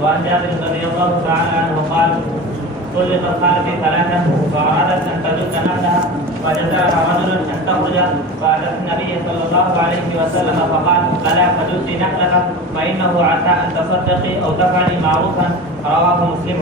وعن جابر رضي الله تعالى عنه قال طلقت خالتي ثلاثة فأرادت أن تجد نفسها فجزاها رجل أن تخرج فأتت النبي صلى الله عليه وسلم فقال ألا فجدي نخلك فإنه عسى أن تصدقي أو تفعلي معروفا. رواه مسلم.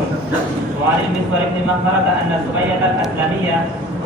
وعن المسور بن مخرمة أن سمية الأسلمية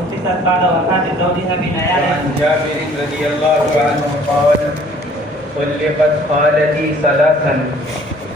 انفست بعد وفاة زوجها بليال. عن جابر رضي الله عنه قال طلقت خالتي ثلاثا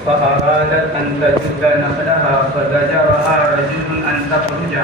فأرادت أن تجد نخلها فزجرها رجل أن تخرج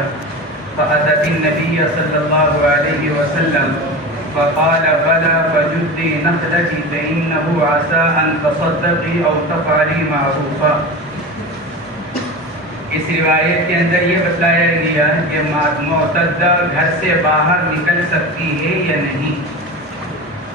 فأتت النبي صلى الله عليه وسلم فقال بلى فجدي نخلك فإنه عسى أن تصدقي أو تفعلي معروفا. اس روایت کے اندر یہ بتلایا گیا کہ معتدہ گھر سے باہر نکل سکتی ہے یا نہیں.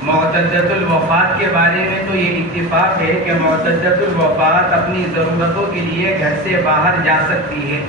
معتدۃ الوفات کے بارے میں تو یہ اتفاق ہے کہ معتدۃ الوفات اپنی ضرورتوں کے لیے گھر سے باہر جا سکتی ہے،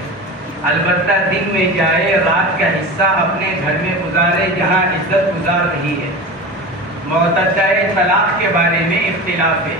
البتہ دن میں جائے، رات کا حصہ اپنے گھر میں گزارے جہاں عزت گزار رہی ہے. معتدہ طلاق کے بارے میں اختلاف ہے.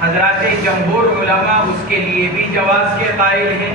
حضرات جمہور علماء اس کے لیے بھی جواز کے قائل ہیں.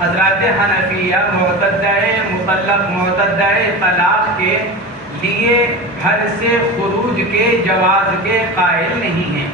حضرات حنفیہ معتدہ طلاق کے لیے گھر سے خروج کے جواز کے قائل نہیں ہیں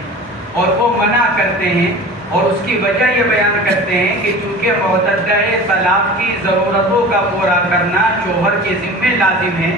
اور وہ منع کرتے ہیں، اور اس کی وجہ یہ بیان کرتے ہیں کہ چونکہ معتدہ طلاق کی ضرورتوں کا پورا کرنا شوہر کے ذمہ لازم ہے،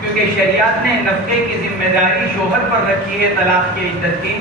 کیونکہ شریعت نے نفقے کی ذمہ داری شوہر پر رکھی ہے طلاق کی عدت کی،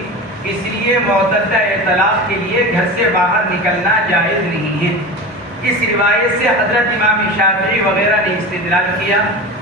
اس لیے معتدہ طلاق کے لیے گھر سے باہر نکلنا جائز نہیں ہے. اس روایت سے حضرت امام شافعی وغیرہ نے استدلال کیا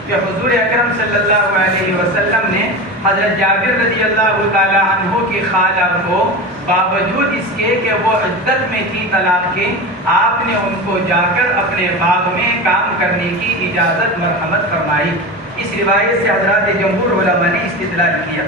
کہ حضور اکرم صلی اللہ علیہ وسلم نے حضرت جابر رضی اللہ تعالی عنہ کی خالہ کو باوجود اس کے کہ وہ عدت میں تھی طلاق کے، آپ نے ان کو جا کر اپنے باغ میں کام کرنے کی اجازت مرحمت فرمائی. اس روایت سے حضرات جمہور علماء نے استدلال کیا.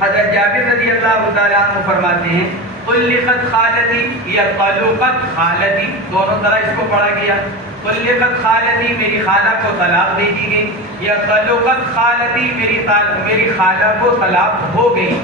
حضرت جابر رضی اللہ تعالیٰ عنہ فرماتے ہیں طلقت خالتی یا طلقت خالتی، دونوں طرح اس کو پڑھا گیا. طلقت خالتی میری خالہ کو طلاق دے دی گئی، یا طلقت خالتی میری خالہ کو طلاق ہو گئی.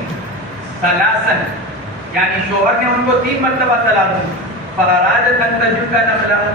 ثلاثاً یعنی شوہر نے ان کو 3 مرتبہ طلاق دی. فارادت ان تجد نخلها،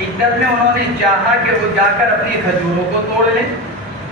عدت میں انہوں نے چاہا کہ وہ جا کر اپنی کھجوروں کو توڑ لیں.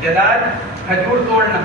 جداد کھجور توڑنا،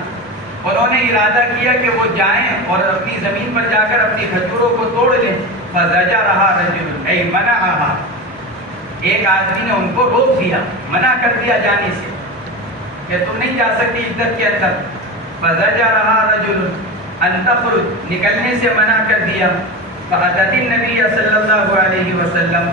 انہوں نے ارادہ کیا کہ وہ جائیں اور اپنی زمین پر جا کر اپنی کھجوروں کو توڑ لیں. فزجرها رجل ای منعها، ایک آدمی نے ان کو روک دیا، منع کر دیا جانے سے کہ تم نہیں جا سکتی عدت کے اندر. فزجرها رجل ان تخرج، نکلنے سے منع کر دیا. فاتت النبی صلی اللہ علیہ وسلم،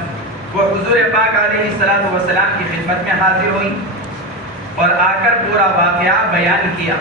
وہ حضور پاک علیہ السلام کی خدمت میں حاضر ہوئی اور آ کر پورا واقعہ بیان کیا.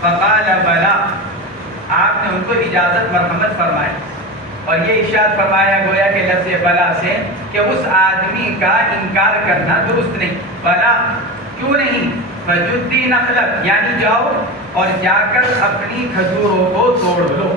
فقال بلا، آپ نے ان کو اجازت مرحمت فرمائی اور یہ ارشاد فرمایا گویا کہ لفظ بلا سے کہ اس آدمی کا انکار کرنا درست نہیں. بلا کیوں نہیں؟ فجدی نخلک، یعنی جاؤ اور جا کر اپنی کھجوروں کو توڑ لو.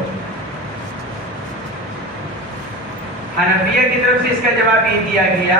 حنفیہ کی طرف سے اس کا جواب یہ دیا گیا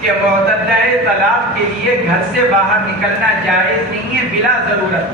کہ معتدہ طلاق کے لیے گھر سے باہر نکلنا جائز نہیں ہے بلا ضرورت.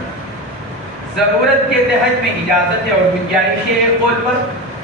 ضرورت کے تحت میں اجازت ہے اور گنجائش ہے ایک قول پر.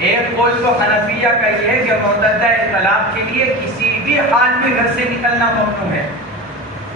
ایک قول تو حنفیہ کا یہ ہے کہ معتدہ طلاق کے لیے کسی بھی حال میں گھر سے نکلنا ممنوع ہے.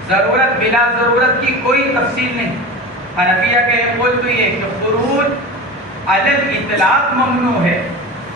ضرورت بلا ضرورت کی کوئی تفصیل نہیں. حنفیہ کا ایک قول تو یہ کہ خروج علی الاطلاق ممنوع ہے،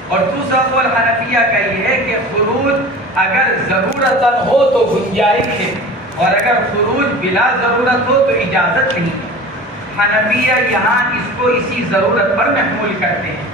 اور دوسرا قول حنفیہ کا یہ ہے کہ خروج اگر ضرورتاً ہو تو گنجائش ہے، اور اگر خروج بلا ضرورت ہو تو اجازت نہیں ہے. حنفیہ یہاں اس کو اسی ضرورت پر محمول کرتے ہیں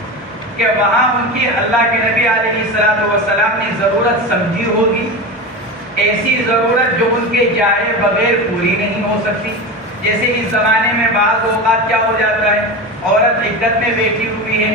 کہ وہاں ان کی اللہ کے نبی علیہ السلام نے ضرورت سمجھی ہوگی، ایسی ضرورت جو ان کے جائے بغیر پوری نہیں ہو سکتی. جیسے اس زمانے میں بعض اوقات کیا ہو جاتا ہے، عورت عدت میں بیٹھی ہوئی ہے،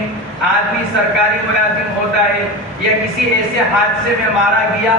آدمی سرکاری ملازم ہوتا ہے یا کسی ایسے حادثے میں مارا گیا.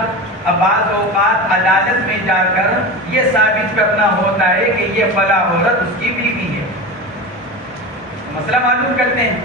اب بعض اوقات عدالت میں جا کر یہ ثابت کرنا ہوتا ہے کہ یہ فلاں عورت اس کی بیوی ہے. مسئلہ معلوم کرتے ہیں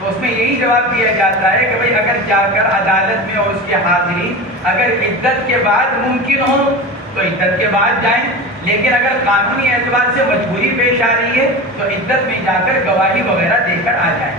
تو اس میں یہی جواب دیا جاتا ہے کہ بھئی اگر جا کر عدالت میں اور اس کی حاضری اگر عدت کے بعد ممکن ہو تو عدت کے بعد جائیں، لیکن اگر قانونی اعتبار سے مجبوری پیش آ رہی ہے تو عدت میں جا کر گواہی وغیرہ دے کر آ جائیں.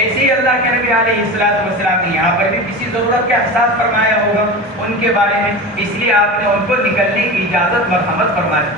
ایسے ہی اللہ کے نبی علیہ السلام نے یہاں پر بھی کسی ضرورت کا احساس فرمایا ہوگا ان کے بارے میں، اس لیے آپ نے ان کو نکلنے کی اجازت مرحمت فرمائی۔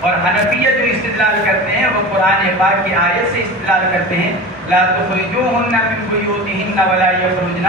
اور حنفیہ جو استدلال کرتے ہیں وہ قرآن پاک کی آیت سے استدلال کرتے ہیں، لا تخرجوهن من بیوتهن ولا یخرجن،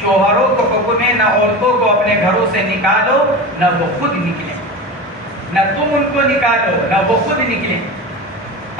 شوہروں کو حکم ہے نہ عورتوں کو اپنے گھروں سے نکالو نہ وہ خود نکلیں، نہ تم ان کو نکالو نہ وہ خود نکلیں۔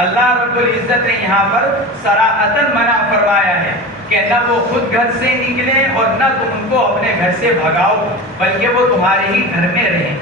اللہ رب العزت نے یہاں پر صراحتاً منع فرمایا ہے کہ نہ وہ خود گھر سے نکلیں اور نہ تم ان کو اپنے گھر سے بھگاؤ، بلکہ وہ تمہارے ہی گھر میں رہیں۔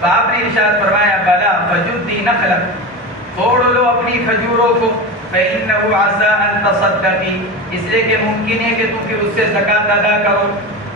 تو آپ نے ارشاد فرمایا بلا فجدی نخلک، توڑ لو اپنی کھجوروں کو، فإنه عسى أن تصدقي، اس لیے کہ ممکن ہے کہ تم پھر اس سے زکوٰۃ ادا کرو۔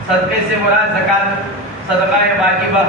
صدقے سے مراد زکوٰۃ صدقہ واجبہ،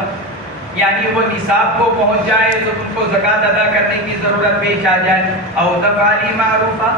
یعنی وہ نصاب کو پہنچ جائے تو تم کو زکوٰۃ ادا کرنے کی ضرورت پیش آ جائے۔ او تفعلی معروفا،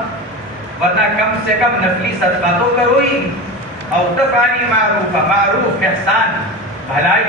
ورنہ کم سے کم نفلی صدقہ تو کرو ہی۔ او تفعلی معروفا، معروف احسان بھلائی،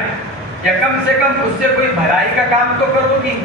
یا کم سے کم اس سے کوئی بھلائی کا کام تو کرو گی۔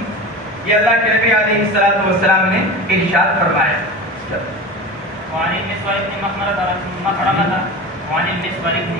یہ اللہ کے نبی علیہ السلام نے ارشاد فرمایا۔ وعن المسور بن مخرمة وعن المسور بن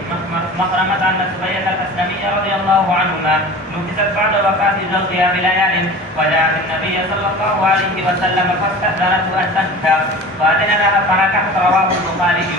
مخرمة أن سبية الأسلمية رضي الله عنهما نكست بعد وفاة زوجها بليال، وجاءت النبي صلى الله عليه وسلم فاستأذنته أن تنكح فأذن لها فنكحت، رواه البخاري۔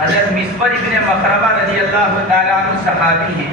حضرت مسور بن مخرمہ رضی اللہ تعالیٰ عنہ صحابی ہیں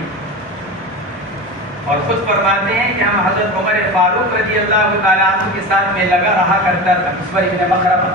اور خود فرماتے ہیں کہ ہم حضرت عمر فاروق رضی اللہ تعالیٰ عنہ کے ساتھ میں لگا رہا کرتا تھا۔ مسور بن مخرمہ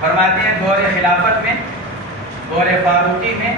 فرماتے ہیں دور خلافت میں، دور فاروقی میں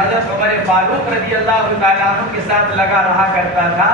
حضرت عمر فاروق رضی اللہ تعالیٰ عنہ کے ساتھ لگا رہا کرتا تھا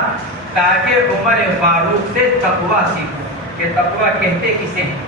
تاکہ عمر فاروق سے تقویٰ سیکھوں کہ تقویٰ کہتے کسے ہیں۔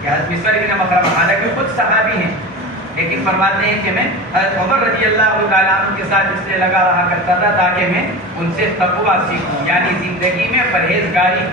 کہ حضرت مسور بن مخرمہ حالانکہ خود صحابی ہیں لیکن فرماتے ہیں کہ میں حضرت عمر رضی اللہ تعالیٰ عنہ کے ساتھ اس لیے لگا رہا کرتا تھا تاکہ میں ان سے تقویٰ سیکھوں، یعنی زندگی میں پرہیزگاری،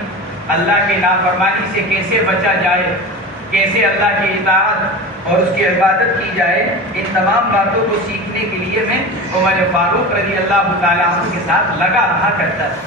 اللہ کی نافرمانی سے کیسے بچا جائے، کیسے اللہ کی اطاعت اور اس کی عبادت کی جائے، ان تمام باتوں کو سیکھنے کے لیے میں عمر فاروق رضی اللہ تعالیٰ عنہ کے ساتھ لگا رہا کرتا تھا۔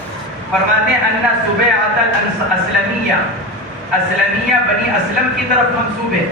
فرماتے ہیں ان سبیعۃ الاسلمیہ، اسلمیہ بنی اسلم کی طرف منسوب ہے،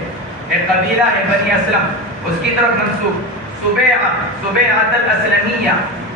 ایک قبیلہ ہے بنی اسلم، اس کی طرف منسوب۔ سبیعۃ الاسلمیہ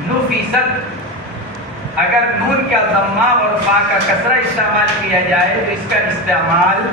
نفست، اگر نون کا ضمہ اور فا کا کسرہ استعمال کیا جائے تو اس کا استعمال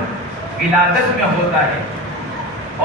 ولادت میں ہوتا ہے،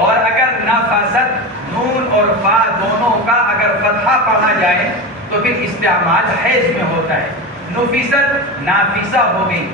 اور اگر نفست نون اور فا دونوں کا اگر فتحہ پڑھا جائے تو پھر استعمال حیض میں ہوتا ہے۔ نفست نافسہ ہو گئی،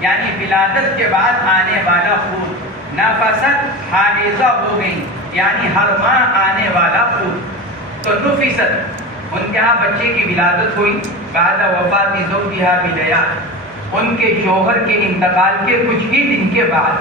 یعنی ولادت کے بعد آنے والا خون، نفست حائضہ ہو گئی یعنی ہر ماہ آنے والا خون۔ تو نفست ان کے ہاں بچے کی ولادت ہوئی بعد وفات زوجہا بلیال، ان کے شوہر کے انتقال کے کچھ ہی دن کے بعد۔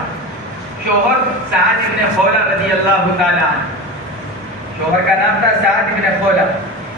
شوہر سعد بن خولہ رضی اللہ تعالیٰ عنہ، شوہر کا نام تھا سعد بن خولہ،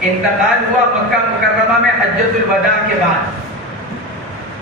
انتقال ہوا مکہ مکرمہ میں حجۃ الوداع کے بعد۔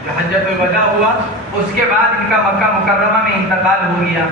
جو حجۃ الوداع ہوا اس کے بعد ان کا مکہ مکرمہ میں انتقال ہو گیا۔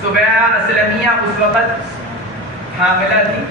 سبیعہ اسلمیہ اس وقت حاملہ تھی،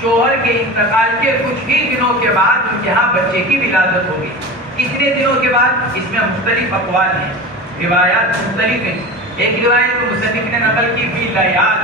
شوہر کے انتقال کے کچھ ہی دنوں کے بعد ان کے ہاں بچے کی ولادت ہو گئی۔ کتنے دنوں کے بعد؟ اس میں مختلف اقوال ہیں، روایات مختلف ہیں۔ ایک روایت مصنف نے نقل کی بلیال،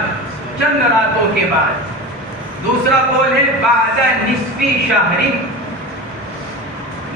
چند راتوں کے بعد۔ دوسرا قول ہے بعد نصف شہر،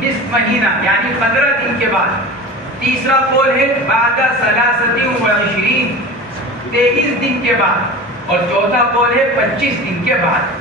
نصف مہینہ یعنی 15 دن کے بعد۔ تیسرا قول ہے بعد 23 23 دن کے بعد، اور چوتھا قول ہے 25 دن کے بعد۔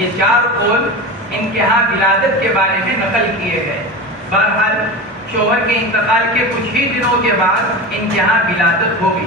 یہ چار قول ان کے ہاں ولادت کے بارے میں نقل کیے گئے۔ بہرحال شوہر کے انتقال کے کچھ ہی دنوں کے بعد ان کے ہاں ولادت ہو گئی۔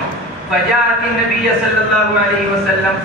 فجاءت النبی صلی اللہ علیہ وسلم،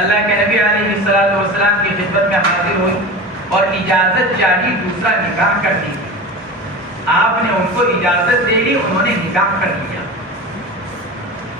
اللہ کے نبی علیہ السلام کی خدمت میں حاضر ہوئی اور اجازت چاہی دوسرا نکاح کر دی۔ آپ نے ان کو اجازت دے دی، انہوں نے نکاح کر لیا۔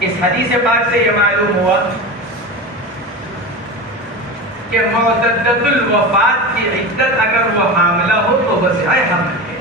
اس حدیث پاک سے یہ معلوم ہوا کہ معتدۃ الوفات کی عدت اگر وہ حاملہ ہو تو وسع حمل ہے۔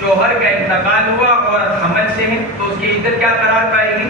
شوہر کا انتقال ہوا اور حمل سے ہے تو اس کی عدت کیا قرار پائے گی؟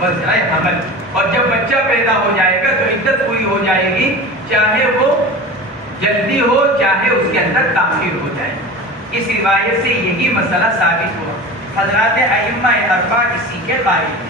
وسع حمل۔ اور جب بچہ پیدا ہو جائے گا تو عدت پوری ہو جائے گی، چاہے وہ جلدی ہو چاہے اس کے اندر تاخیر ہو جائے۔ اس روایت سے یہی مسئلہ ثابت ہوا۔ حضرات ائمہ اربعہ اسی کے قائل ہیں۔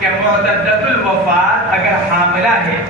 کہ معتدۃ الوفات اگر حاملہ ہے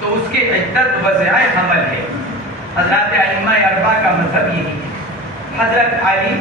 تو اس کی عدت وضع حمل ہے. حضرات ائمہ اربعہ کا مذہب یہی ہے. حضرت علی،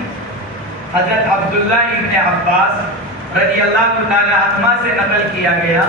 حضرت عبداللہ ابن عباس رضی اللہ تعالی عنہما سے نقل کیا گیا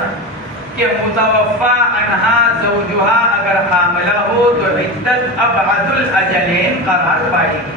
کہ متوفا عنہا زوجہا اگر حاملہ ہو تو عدت ابعد الاجلین قرار پائے گی.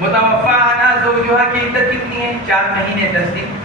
متوفا عنہا زوجہا کی عدت کتنی ہے؟ 4 مہینے 10 دن.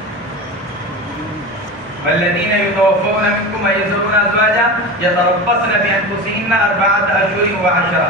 والذین یتوفون منکم ویذرون ازواجا یتربصن بانفسہن 4 اشہر وعشرہ.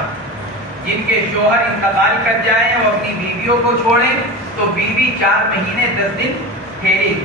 جن کے شوہر انتقال کر جائیں وہ اپنی بیویوں کو چھوڑیں تو بیوی 4 مہینے 10 دن ٹھہرے گی.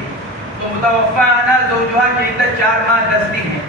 تو متوفا عنہا زوجہا کی عدت 4 ماہ 10 دن ہے.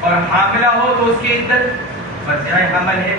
اور حاملہ ہو تو اس کی عدت وضع حمل ہے.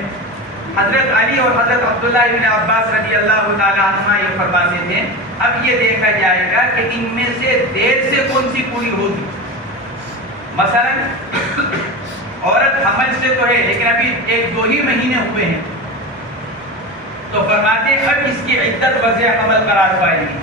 حضرت علی اور حضرت عبداللہ ابن عباس رضی اللہ تعالی عنہما یہ فرماتے تھے اب یہ دیکھا جائے گا کہ ان میں سے دیر سے کون سی پوری ہوگی. مثلا عورت حمل سے تو ہے لیکن ابھی 1-2 ہی مہینے ہوئے ہیں تو فرماتے ہیں اب اس کی عدت وضع حمل قرار پائے گی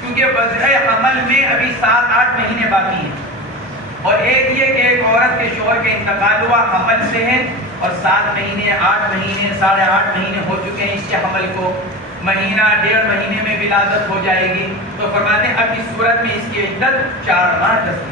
کیونکہ وضع حمل میں ابھی 7-8 مہینے باقی ہیں. اور ایک یہ کہ ایک عورت کے شوہر کے انتقال ہوا حمل سے ہے اور 7 مہینے 8 مہینے 8.5 مہینے ہو چکے ہیں اس کے حمل کو, مہینہ 1.5 مہینے میں ولادت ہو جائے گی. تو فرماتے ہیں اب اس صورت میں اس کی عدت 4 ماہ 10 دن.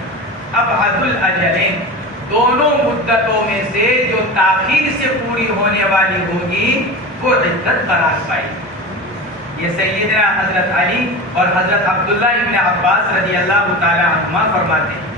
اب ابعد الاجلین دونوں مدتوں میں سے جو تاخیر سے پوری ہونے والی ہوگی وہ عدت قرار پائے گی. یہ سیدنا حضرت علی اور حضرت عبداللہ ابن عباس رضی اللہ تعالی عنہما فرماتے ہیں.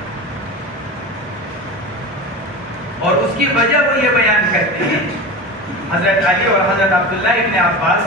اور اس کی وجہ وہ یہ بیان کرتے ہیں حضرت علی اور حضرت عبداللہ ابن عباس,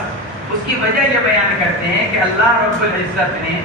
اس کی وجہ یہ بیان کرتے ہیں کہ اللہ رب العزت نے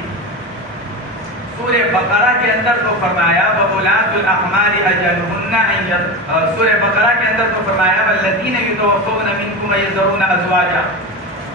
سورہ بقرہ کے اندر تو فرمایا وَأُولَاتُ الْأَحْمَالِ أَجَلُهُنَّ, سورہ بقرہ کے اندر تو فرمایا وَالَّذِينَ يُتَوَفَّوْنَ مِنكُمْ وَيَذَرُونَ أَزْوَاجًا,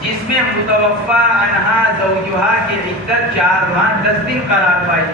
جس میں متوفا عنہا زوجہا کی عدت 4 ماہ 10 دن قرار پائی.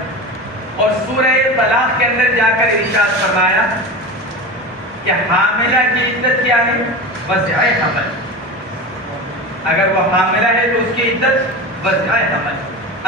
اور سورہ طلاق کے اندر جا کر ارشاد فرمایا کہ حاملہ کی عدت کیا ہے؟ وضع حمل. اگر وہ حاملہ ہے تو اس کی عدت وضع حمل.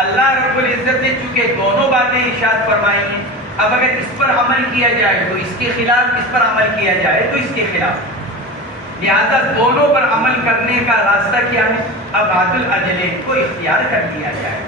اللہ رب العزت نے چونکہ دونوں باتیں ارشاد فرمائی ہیں, اب اگر اس پر عمل کیا جائے تو اس کے خلاف, اس پر عمل کیا جائے تو اس کے خلاف, لہذا دونوں پر عمل کرنے کا راستہ کیا ہے؟ ابعد الاجلین کو اختیار کر دیا جائے.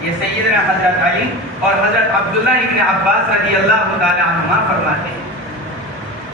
یہ سیدنا حضرت علی اور حضرت عبداللہ ابن عباس رضی اللہ تعالی عنہما فرماتے ہیں.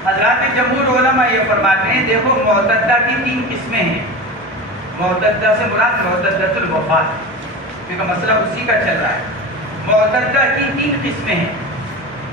حضرات جمہور علماء یہ فرماتے ہیں دیکھو معتدہ کی 3 قسمیں ہیں. معتدہ سے مراد معتدۃ الوفات, کیونکہ مسئلہ اسی کا چل رہا ہے. معتدہ کی 3 قسمیں ہیں.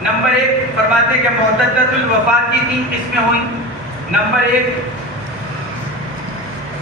نمبر 1 فرماتے کہ معتدۃ الوفات کی 3 قسمیں ہوئیں. نمبر 1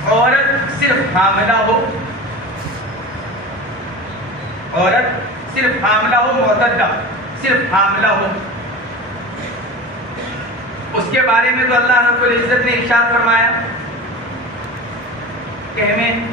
عورت صرف حاملہ ہو, عورت صرف حاملہ ہو, معتدہ صرف حاملہ ہو. اس کے بارے میں تو اللہ رب العزت نے ارشاد فرمایا کہ ہمیں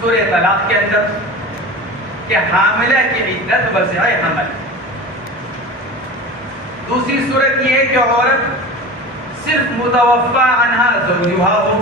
سورہ طلاق کے اندر کہ حاملہ کی عدت وضع حمل. دوسری صورت یہ ہے کہ عورت صرف متوفا عنہا زوجہا ہو,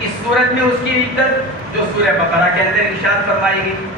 اس صورت میں اس کی عدت جو سورہ بقرہ کے اندر ارشاد فرمائی گئی.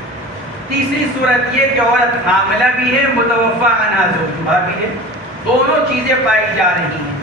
تیسری صورت یہ کہ عورت حاملہ بھی ہے, متوفا عنہا زوجہا بھی ہے, دونوں چیزیں پائی جا رہی ہیں.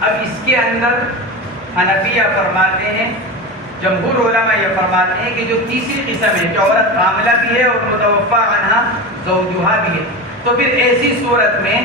اب اس کے اندر حنفیہ فرماتے ہیں, جمہور علماء یہ فرماتے ہیں کہ جو تیسری قسم ہے کہ عورت حاملہ بھی ہے اور متوفا عنہا زوجہا بھی ہے, تو پھر ایسی صورت میں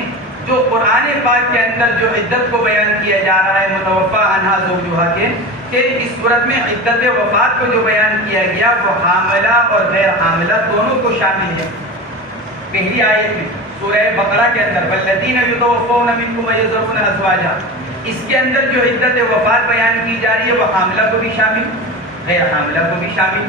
جو قرآن پاک کے اندر جو عدت کو بیان کیا جا رہا ہے متوفا عنہا زوجہا کے, کہ اس صورت میں عدت وفات کو جو بیان کیا گیا وہ حاملہ اور غیر حاملہ دونوں کو شامل ہے. پہلی آیت میں سورہ بقرہ کے اندر والذین یتوفون منکم ویذرون ازواجا, اس کے اندر جو عدت وفات بیان کی جا رہی ہے وہ حاملہ کو بھی شامل, غیر حاملہ کو بھی شامل,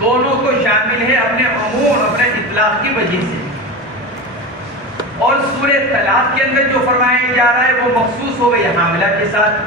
دونوں کو شامل ہے اپنے عموم اپنے اطلاق کی وجہ سے. اور سورہ طلاق کے اندر جو فرمایا جا رہا ہے وہ مخصوص ہو گئی حاملہ کے ساتھ.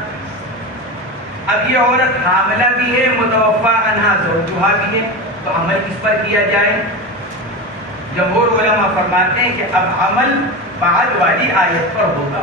اب یہ عورت حاملہ بھی ہے, متوفا عنہا زوجہا بھی ہے, تو عمل کس پر کیا جائے؟ جمہور علماء فرماتے ہیں کہ اب عمل بعد والی آیت پر ہوگا,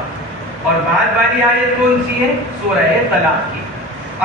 اور بعد والی آیت کون سی ہے؟ سورہ طلاق کی.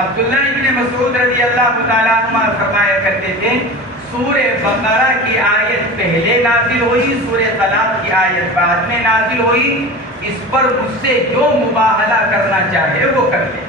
عبداللہ ابن مسعود رضی اللہ تعالیٰ عنہ فرمایا کرتے تھے سورہ بقرہ کی آیت پہلے نازل ہوئی، سورہ طلاق کی آیت بعد میں نازل ہوئی، اس پر مجھ سے جو مباہلہ کرنا چاہے وہ کر لے۔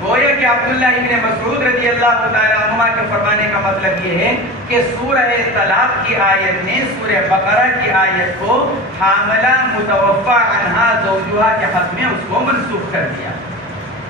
گویا کہ عبداللہ ابن مسعود رضی اللہ تعالیٰ عنہ کے فرمانے کا مطلب یہ ہے کہ سورہ طلاق کی آیت نے سورہ بقرہ کی آیت کو حاملہ متوفی عنہا زوجہا کے حق میں اس کو منسوخ کر دیا۔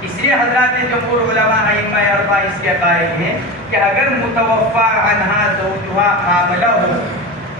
اس لیے حضرات جمہور علماء ائمہ اربعہ اس کے قائل ہیں کہ اگر متوفی عنہا زوجہا حاملہ ہو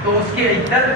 تو اس کی عدت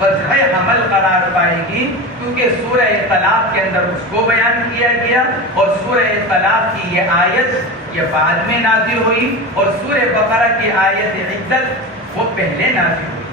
وضع حمل قرار پائے گی، کیونکہ سورہ طلاق کے اندر اس کو بیان کیا گیا اور سورہ طلاق کی یہ آیت یہ بعد میں نازل ہوئی اور سورہ بقرہ کی آیت عدت وہ پہلے نازل ہوئی۔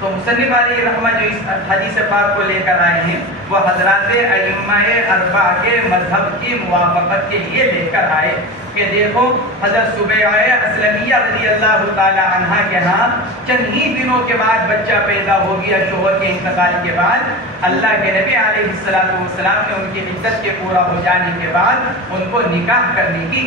تو مصنف علیہ رحمہ جو اس حدیث پاک کو لے کر آئے ہیں وہ حضرات ائمہ اربعہ کے مذہب کی موافقت کے لیے لے کر آئے کہ دیکھو حضرت سبیعہ اسلمیہ رضی اللہ تعالی عنہ کے ہاں چند ہی دنوں کے بعد بچہ پیدا ہو گیا شوہر کے انتقال کے بعد، اللہ کے نبی علیہ السلام نے ان کی عدت کے پورا ہو جانے کے بعد ان کو نکاح کرنے کی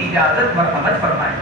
اجازت مرحمت فرمائی۔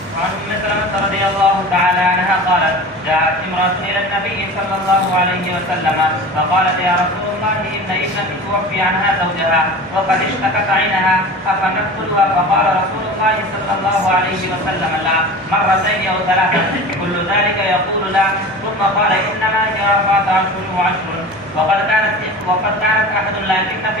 عن ام سلمة رضي الله تعالى عنها قالت جاءت امرأة إلى النبي صلى الله عليه وسلم فقالت يا رسول الله إن ابنتي توفي عنها زوجها وقد اشتكت عينها أفنقتلها؟ فقال رسول الله صلى الله عليه وسلم لا، مرتين أو ثلاثة، كل ذلك يقول لا، ثم قال إنما هي 14 أشهر وعشر. وقد كانت أحد لكن في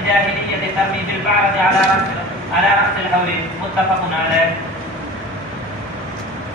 الجاهلية ترمي بالبعرة على رأس الحول. متفق عليه.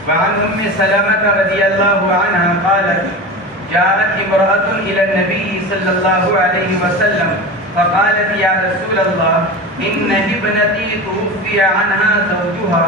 وعن ام سلمة رضی اللہ عنہا قالت جاءت امرأة إلى النبي صلى الله عليه وسلم فقالت يا رسول الله إن ابنتي توفي عنها زوجها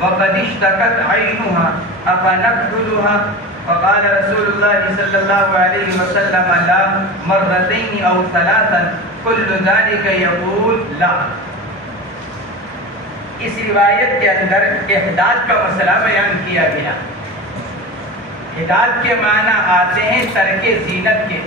وقد اشتكت عينها أفنكحلها؟ فقال رسول الله صلى الله عليه وسلم لا، مرتين أو ثلاثا، كل ذلك يقول لا۔ اس روایت کے اندر احداد کا مسئلہ بیان کیا گیا۔ احداد کے معنی آتے ہیں ترک زینت کے۔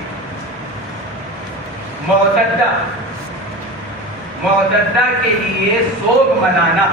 معتدہ کے لیے سوگ منانا،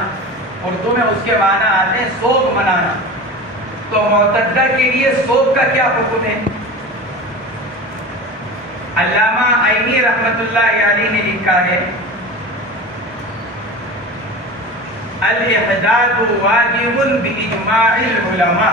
اردو میں اس کے معنی آتے ہیں سوگ منانا۔ تو معتدہ کے لیے سوگ کا کیا حکم ہے؟ علامہ عینی رحمت اللہ علیہ نے لکھا ہے الاحداد واجب باجماع العلماء،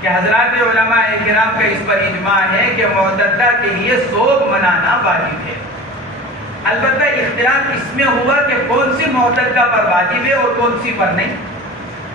کہ حضرات علماء کرام کا اس پر اجماع ہے کہ معتدہ کے لیے سوگ منانا واجب ہے۔ البتہ اختلاف اس میں ہوا کہ کون سی معتدہ پر واجب ہے اور کون سی پر نہیں،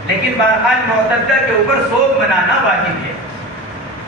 لیکن بہرحال معتدہ کے اوپر سوگ منانا واجب ہے۔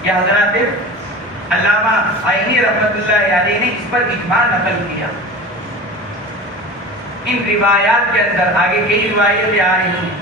یہ حضرات علامہ عینی رحمت اللہ علیہ نے اس پر اجماع نقل کیا۔ ان روایات کے اندر آگے کئی روایتیں آ رہی ہیں،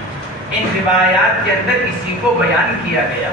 ان روایات کے اندر اسی کو بیان کیا گیا۔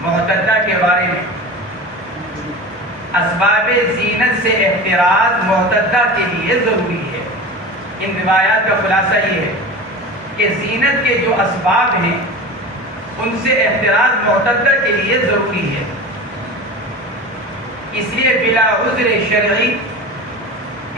معتدہ کے بارے میں اسباب زینت سے احتراز معتدہ کے لیے ضروری ہے۔ ان روایات کا خلاصہ یہ ہے کہ زینت کے جو اسباب ہیں ان سے احتراز معتدہ کے لیے ضروری ہے۔ اس لیے بلا عذر شرعی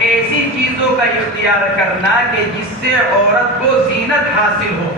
ایسی چیزوں کا اختیار کرنا کہ جس سے عورت کو زینت حاصل ہو،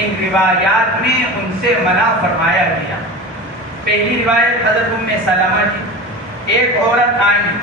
ان روایات میں ان سے منع فرمایا گیا۔ پہلی روایت حضرت ام سلمہ کی، ایک عورت آئی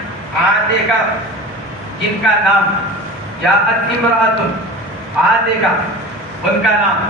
عاتقہ جن کا نام جاءت امرأۃ، عاتقہ ان کا نام،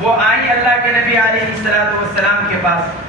وہ آئی اللہ کے نبی علیہ السلام کے پاس،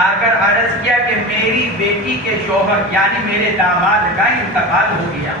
آ کر عرض کیا کہ میری بیٹی کے شوہر یعنی میرے داماد کا انتقال ہو گیا۔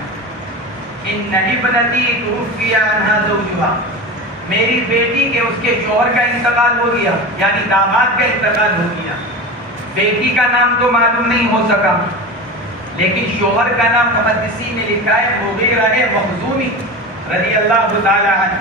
ان ابنتی توفی عنہا زوجہا، میری بیٹی کے اس کے شوہر کا انتقال ہو گیا، یعنی داماد کا انتقال ہو گیا۔ بیٹی کا نام تو معلوم نہیں ہو سکا، لیکن شوہر کا نام محدثین نے لکھا ہے مغیرہ مخزومی رضی اللہ تعالی عنہ۔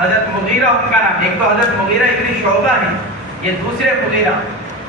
حضرت مغیرہ ان کا نام، ایک تو حضرت مغیرہ ابن شعبہ ہے، یہ دوسرے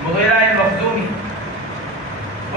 مغیرہ مخزومی،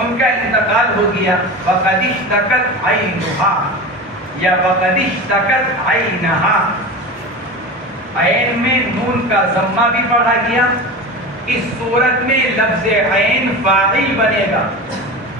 ان کا انتقال ہو گیا۔ وقد اشتکت عینہا یا وقد اشتکت عینہا، عین میں نون کا ضمہ بھی پڑھا گیا۔ اس صورت میں لفظ عین فاعل بنے گا،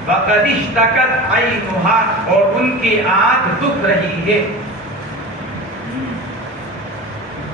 وَقَدِ اشْتَكَتْ عَيْنُهَا، اور ان کی آنکھ دکھ رہی ہے.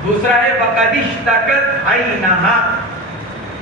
دوسرا ہے وَقَدِ اشْتَكَتْ عَيْنَهَا،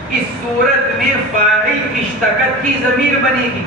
اس صورت میں فاعل اشتکت کی ضمیر بنے گی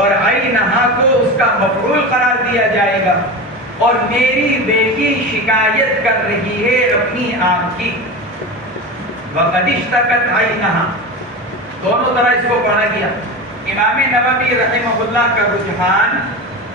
اور عینہا کو اس کا مفعول قرار دیا جائے گا. اور میری بیٹی شکایت کر رہی ہے اپنی آنکھ کی. وَقَدِ اشْتَكَتْ عَيْنَهَا، دونوں طرح اس کو پڑھا گیا. امام نووی رحمہ اللہ کا رجحان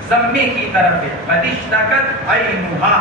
ضمے کی طرف ہے. قَدِ اشْتَكَتْ عَيْنُهَا،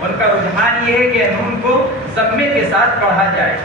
ان کا رجحان یہ ہے کہ نون کو ضمے کے ساتھ پڑھا جائے.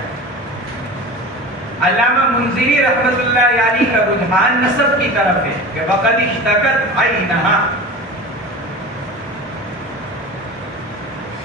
علامہ منذری رحمۃ اللہ علیہ کا رجحان نصب کی طرف ہے کہ وَقَدِ اشْتَكَتْ عَيْنَهَا.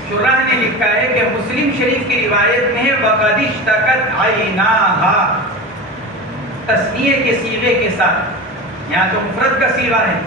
شرح نے لکھا ہے کہ مسلم شریف کی روایت میں ہے وَقَدِ اشْتَكَتْ عَيْنَاهَا، تثنیے کے صیغے کے ساتھ. یہاں تو مفرد کا صیغہ ہے،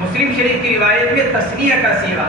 مسلم شریف کی روایت میں تثنیہ کا صیغہ.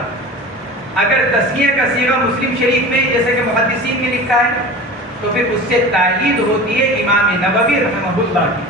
اگر تثنیہ کا صیغہ مسلم شریف میں جیسے کہ محدثین نے لکھا ہے تو پھر اس سے تائید ہوتی ہے امام نووی رحمہ اللہ کی،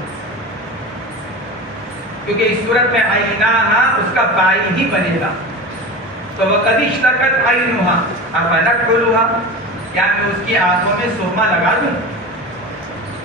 کیونکہ اس صورت میں عیناہا اس کا فاعل ہی بنے گا. تو وَقَدِ اشْتَكَتْ عَيْنُهَا أَفَنَكْحُلُهَا، کیا میں اس کی آنکھوں میں سرما لگا دوں؟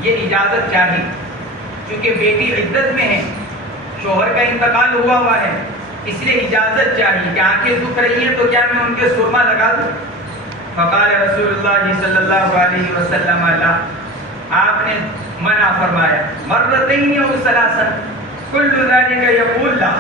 یہ اجازت چاہیے، چونکہ بیٹی عدت میں ہے، شوہر کا انتقال ہوا ہے، اس لیے اجازت چاہیے کہ آنکھیں دکھ رہی ہیں تو کیا میں ان کے سرما لگا دوں؟ فقال رسول اللہ صلی اللہ علیہ وسلم لا، آپ نے منع فرمایا. مرتين أو ثلاثا كل ذلك يقول لا،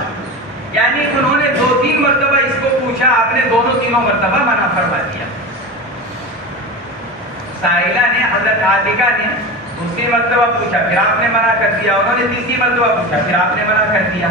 یعنی انہوں نے 2-3 مرتبہ اس کو پوچھا، آپ نے تینوں مرتبہ منع فرما دیا. سائلہ نے حضرت عاتقہ نے دوسری مرتبہ پوچھا، پھر آپ نے منع کر دیا. انہوں نے تیسری مرتبہ پوچھا، پھر آپ نے منع کر دیا.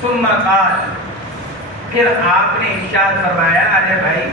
ثم قال، پھر آپ نے ارشاد فرمایا، ارے بھائی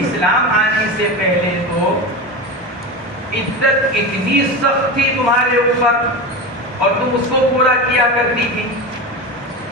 اسلام آنے سے پہلے تو عدت اتنی سخت تھی تمہارے اوپر اور تم اس کو پورا کیا کرتی تھی.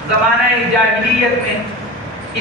زمانہ جاہلیت میں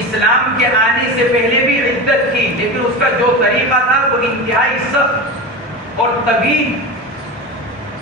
اسلام کے آنے سے پہلے بھی عدت تھی، لیکن اس کا جو طریقہ تھا وہ انتہائی سخت اور طویل،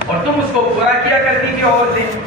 اور تم اس کو پورا کیا کرتی تھی عورتیں.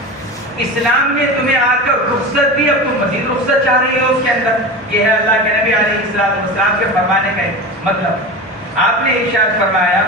اسلام نے تمہیں آ کر رخصت دی، اب تم مزید رخصت چاہ رہی ہو اس کے اندر. یہ ہے اللہ کے نبی علیہ السلام کے فرمانے کا مطلب. آپ نے ارشاد فرمایا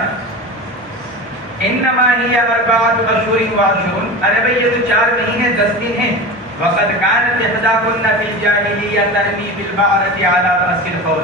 انما ہی اربعۃ اشہر وعشرون، ارے بھائی یہ تو 4 مہینے 10 دن ہیں. وقد كانت احداكن في الجاهليه ترمي بالبعرة على راس الحوض،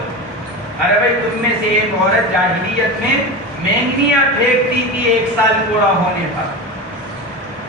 ارے بھائی تم میں سے ایک عورت جاہلیت میں مینگنیاں پھینکتی تھی 1 سال پورا ہونے پر.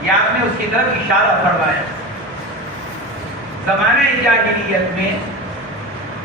یہ آپ نے اس کی طرف اشارہ فرمایا. زمانہ جاہلیت میں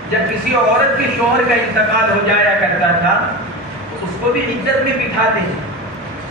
جب کسی عورت کے شوہر کا انتقال ہو جایا کرتا تھا تو اس کو بھی عدت میں بٹھاتے ہیں،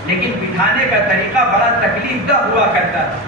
لیکن بٹھانے کا طریقہ بڑا تکلیف دہ ہوا کرتا تھا.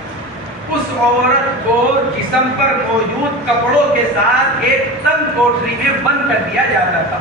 اس عورت کو جسم پر موجود کپڑوں کے ساتھ ایک تنگ کوٹری میں بند کر دیا جاتا تھا.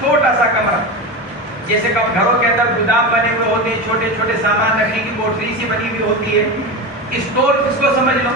چھوٹا سا کمرہ، جیسے کہ گھروں کے اندر گودام بنے ہوئے ہوتے ہیں، چھوٹے چھوٹے سامان رکھنے کی کوٹری سی بنی ہوئی ہوتی ہے، اسٹور اس کو سمجھ لو.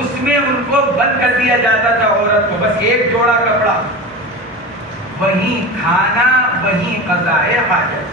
اس میں ان کو بند کر دیا جاتا تھا عورت کو، بس ایک جوڑا کپڑا، وہیں کھانا، وہیں قضائے حاجت،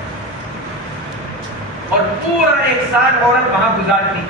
اور پورا 1 سال عورت وہاں گزارتی.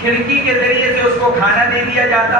کھڑکی کے ذریعے سے اس کو کھانا دے دیا جاتا،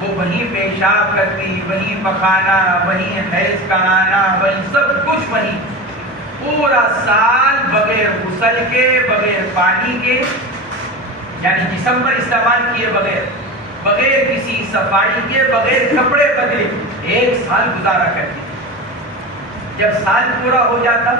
وہ وہیں پیشاب کرتی، وہیں پخانا، وہیں حیض کرانا، وہیں سب کچھ وہیں. پورا سال بغیر غسل کے، بغیر پانی کے، یعنی جسم پر استعمال کیے بغیر کسی صفائی کے، بغیر کپڑے بدلے 1 سال گزارا کرتی. جب سال پورا ہو جاتا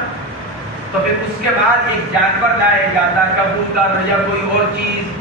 تو پھر اس کے بعد ایک جانور لایا جاتا، کبوتر یا کوئی اور چیز،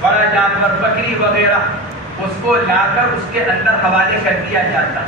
بڑا جانور، بکری وغیرہ، اس کو لا کر اس کے اندر حوالے کر دیا جاتا.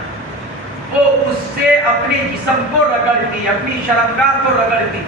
وہ اس سے اپنے جسم کو رگڑتی، اپنی شرمگاہ کو رگڑتی.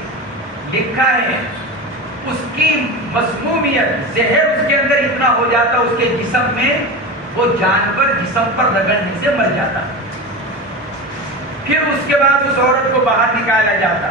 لکھا ہے اس کی مسمومیت، زہر اس کے اندر اتنا ہو جاتا اس کے جسم میں، وہ جانور جسم پر رگڑنے سے مر جاتا. پھر اس کے بعد اس عورت کو باہر نکالا جاتا،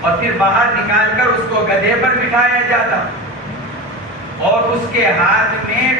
اور پھر باہر نکال کر اس کو گدھے پر بٹھایا جاتا، اور اس کے ہاتھ میں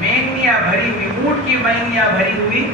مینگنیاں بھری ہوئی، اونٹ کی مینگنیاں بھری ہوئی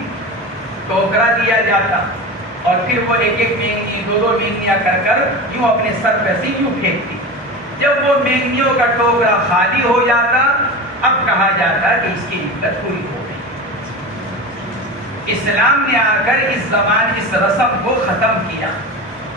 ٹوکرا دیا جاتا، اور پھر وہ ایک ایک مینگنی دو دو مینگنیاں کر کر یوں اپنے سر پہ سے یوں پھینکتی. جب وہ مینگنیوں کا ٹوکرا خالی ہو جاتا اب کہا جاتا کہ اس کی عدت پوری ہو گئی. اسلام نے آ کر اس رسم کو ختم کیا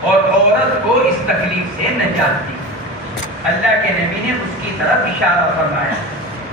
اور عورت کو اس تکلیف سے نجات دی. اللہ کے نبی نے اس کی طرف اشارہ فرمایا.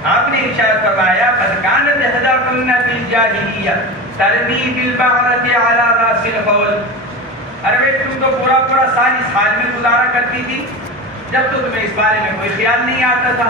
آپ نے ارشاد فرمایا قد كانت احداكن في الجاهلية ترمي بالبحرة على راس الخول. ارے تم تو پورا سال اس حال میں گزارا کرتی تھی جب تو تمہیں اس بارے میں کوئی خیال نہیں آتا تھا.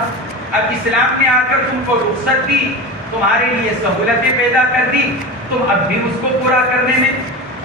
اب اسلام نے آ کر تم کو رخصت دی, تمہارے لیے سہولتیں پیدا کر دی, تم اب بھی اس کو پورا کرنے میں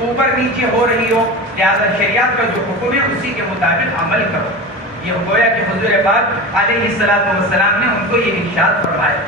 اوپر نیچے ہو رہی ہو. لہذا شریعت کا جو حکم ہے اسی کے مطابق عمل کرو. یہ گویا کہ حضور پاک علیہ الصلوۃ والسلام نے ان کو یہ ارشاد فرمایا.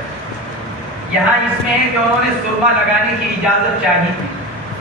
یہاں اس میں ہے کہ انہوں نے سرما لگانے کی اجازت چاہی تھی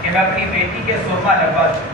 کہ میں اپنی بیٹی کے سرما لگوا دوں.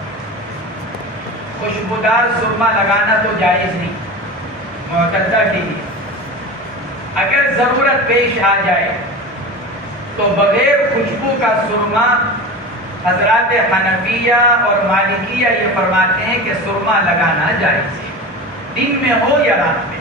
خوشبودار سرما لگانا تو جائز نہیں, معتدہ کے لیے. اگر ضرورت پیش آ جائے تو بغیر خوشبو کا سرما حضرات حنفیہ اور مالکیہ یہ فرماتے ہیں کہ سرما لگانا جائز ہے, دن میں ہو یا رات میں.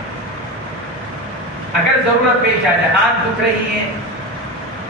اگر ضرورت پیش آ جائے, آنکھ دکھ رہی ہے,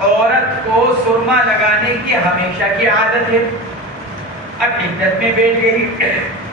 عورت کو سرما لگانے کی ہمیشہ کی عادت ہے, اب عدت میں بیٹھ گئی,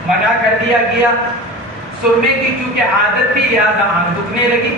منع کر دیا گیا, سرمے کی چونکہ عادت تھی لہٰذا آنکھ دکھنے لگی,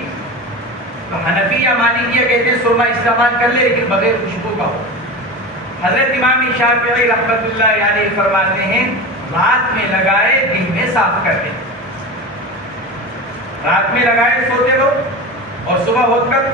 تو حنفی یا مالکیہ کہتے ہیں سرما استعمال کر لے لیکن بغیر خوشبو کا ہو. حضرت امام شافعی رحمۃ اللہ علیہ فرماتے ہیں رات میں لگائے دن میں صاف کر دیں. رات میں لگائے سوتے وقت اور صبح ہو کر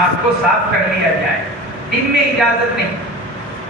آنکھ کو صاف کر لیا جائے, دن میں اجازت نہیں.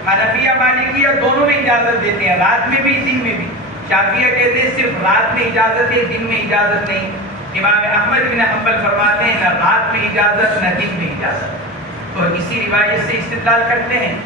حنفیہ مالکیہ دونوں میں اجازت دیتے ہیں, رات میں بھی دن میں بھی. شافعیہ کہتے ہیں صرف رات میں اجازت ہے, دن میں اجازت نہیں. امام احمد بن حنبل فرماتے ہیں نہ رات میں اجازت نہ دن میں اجازت. تو اسی روایت سے استدلال کرتے ہیں.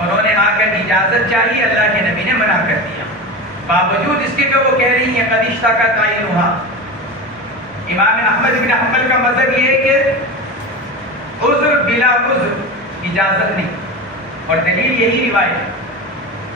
انہوں نے آ کر اجازت چاہیے, اللہ کے نبی نے منع کر دیا. باوجود اس کے کہ وہ کہہ رہی ہیں قد اشتکت عینھا. امام احمد بن حنبل کا مذہب یہ ہے کہ عذر بلا عذر اجازت نہیں, اور دلیل یہی روایت ہے.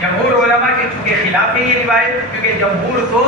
جمہور علماء کے چونکہ خلاف ہے یہ روایت, کیونکہ جمہور کو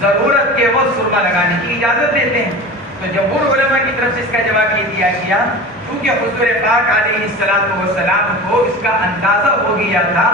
ضرورت کے وقت سرما لگانے کی اجازت دیتے ہیں. تو جمہور علماء کی طرف سے اس کا جواب یہ دیا گیا کیونکہ حضور پاک علیہ السلام کو اس کا اندازہ ہو گیا تھا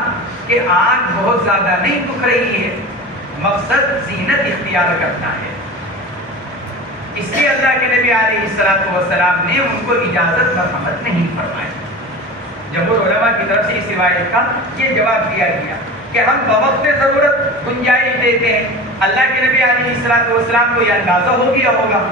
کہ آنکھ بہت زیادہ نہیں دکھ رہی ہے, مقصد زینت اختیار کرنا ہے. اس لیے اللہ کے نبی علیہ السلام نے ان کو اجازت مرحمت نہیں فرمائی. جمہور علماء کی طرف سے اس روایت کا یہ جواب دیا گیا کہ ہم بوقت ضرورت گنجائش دیتے ہیں. اللہ کے نبی علیہ السلام کو یہ اندازہ ہو گیا ہوگا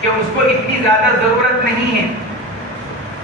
کہ اس کو اتنی زیادہ ضرورت نہیں ہے,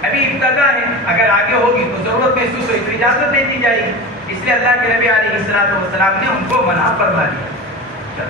ابھی ابتدا ہے, اگر آگے ہوگی تو ضرورت محسوس ہوئی تو اجازت دے دی جائے گی. اس لیے اللہ کے نبی علیہ السلام نے ان کو منع فرما دیا.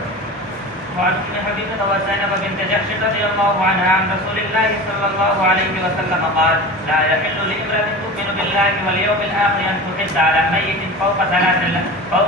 وعن حبيبة وزينب بنت جحش رضي الله عنها عن رسول الله صلى الله عليه وسلم قال لا يحل لامرأة تؤمن بالله واليوم الآخر أن تحد على ميت فوق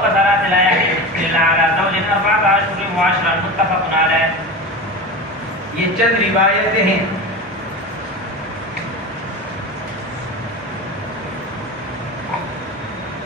ثلاث ليال إلا على زوج 14 أشهر و10 متفق عليه. یہ چند روایتیں ہیں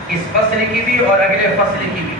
اس فصل کی بھی اور اگلے فصل کی بھی.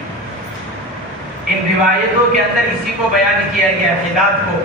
ان روایتوں کے اندر اسی کو بیان کیا گیا, حداد کو,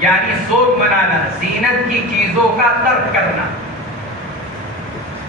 یعنی سوگ منانا, زینت کی چیزوں کا ترک کرنا.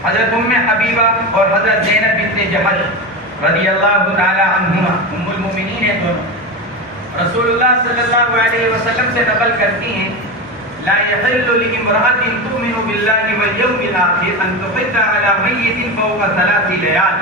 حضرت ام حبیبہ اور حضرت زینب بنت جحش رضی اللہ تعالی عنہما ام المؤمنین ہیں دونوں, رسول اللہ صلی اللہ علیہ وسلم سے نقل کرتی ہیں لا يحل لامرأة تؤمن بالله واليوم الآخر أن تحد على ميت فوق 3 ليال.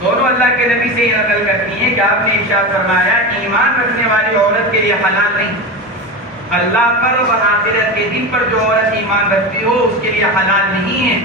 دونوں اللہ کے نبی سے یہ نقل کرتی ہیں کہ آپ نے ارشاد فرمایا ایمان رکھنے والی عورت کے لیے حلال نہیں, اللہ پر اور آخرت کے دن پر جو عورت ایمان رکھتی ہو اس کے لیے حلال نہیں ہے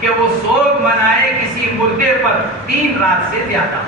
کہ وہ سوگ منائے کسی مردے پر 3 رات سے زیادہ,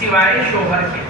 سوائے شوہر کے.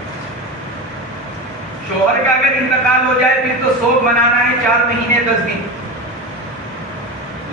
شوہر کا اگر انتقال ہو جائے پھر تو سوگ منانا ہے 4 مہینے 10 دن,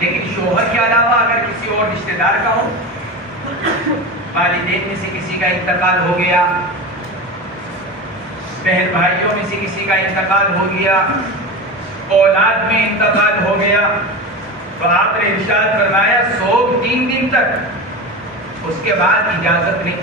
لیکن شوہر کے علاوہ اگر کسی اور رشتہ دار کا ہو, والدین میں سے کسی کا انتقال ہو گیا, بہن بھائیوں میں سے کسی کا انتقال ہو گیا, اولاد میں انتقال ہو گیا, تو آپ نے ارشاد فرمایا سوگ 3 دن دن تک، اس کے بعد اجازت نہیں۔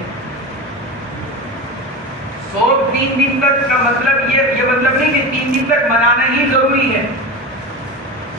صوم 3 دن تک کا مطلب یہ مطلب نہیں کہ 3 دن تک منانا ہی ضروری ہے۔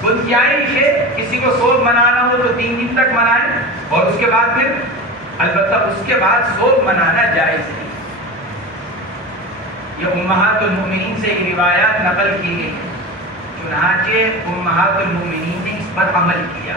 گنجائش ہے کسی کو صوم منانا ہو تو 3 دن تک منائے، اور اس کے بعد پھر البتہ اس کے بعد صوم منانا جائز نہیں۔ یہ امہات المؤمنین سے یہ روایات نقل کی گئی ہیں، چنانچہ امہات المؤمنین نے اس پر عمل کیا۔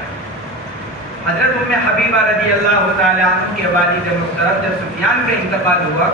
حضرت ام حبیبہ رضی اللہ تعالی عنہ کے والد محترم جب سفیان کا انتقال ہوا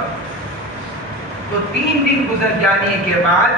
تو 3 دن گزر جانے کے بعد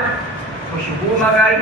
خوشبو منگائی،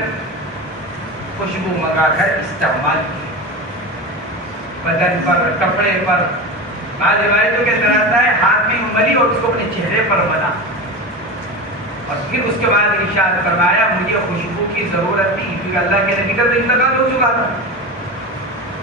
خوشبو منگا کر استعمال کی، بدن پر، کپڑے پر، بعض روایتوں کے اندر آتا ہے ہاتھ میں ملی اور اس کو اپنے چہرے پر ملا، اور پھر اس کے بعد ارشاد فرمایا مجھے خوشبو کی ضرورت نہیں، کیونکہ اللہ کے نبی کا تو انتقال ہو چکا تھا۔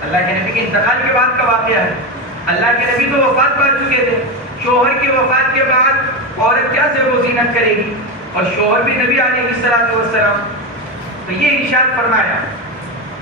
اللہ کے نبی کے انتقال کے بعد کا واقعہ ہے، اللہ کے نبی تو وفات پا چکے تھے، شوہر کی وفات کے بعد عورت کیا زیب و زینت کرے گی، اور شوہر بھی نبی علیہ الصلوۃ والسلام۔ تو یہ ارشاد فرمایا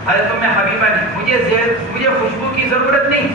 حضرت ام حبیبہ نے مجھے خوشبو کی ضرورت نہیں،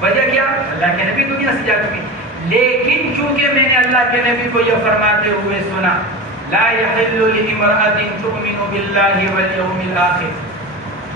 وجہ کیا؟ اللہ کے نبی دنیا سے جا چکے، لیکن چونکہ میں نے اللہ کے نبی کو یہ فرماتے ہوئے سنا لا یحل لامرأۃ تؤمن باللہ والیوم الآخر،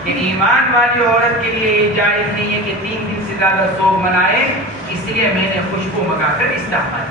کہ ایمان والی عورت کے لیے یہ جائز نہیں ہے کہ 3 دن سے زیادہ صوم منائے، اس لیے میں نے خوشبو منگا کر استعمال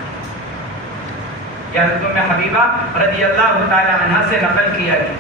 کیا۔ حضرت ام حبیبہ رضی اللہ تعالی عنہ سے نقل کیا گیا۔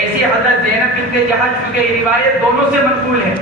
ایسی حضرت زینب بنت جحش، کیونکہ یہ روایت دونوں سے منقول ہے،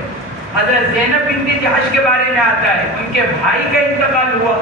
حضرت زینب بنت جحش کے بارے میں آتا ہے ان کے بھائی کا انتقال ہوا،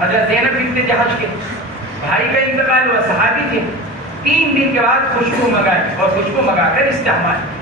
حضرت زینب بنت جحش کے بھائی کا انتقال ہوا، صحابی تھے، 3 دن کے بعد خوشبو منگائی اور خوشبو منگا کر استعمال کی،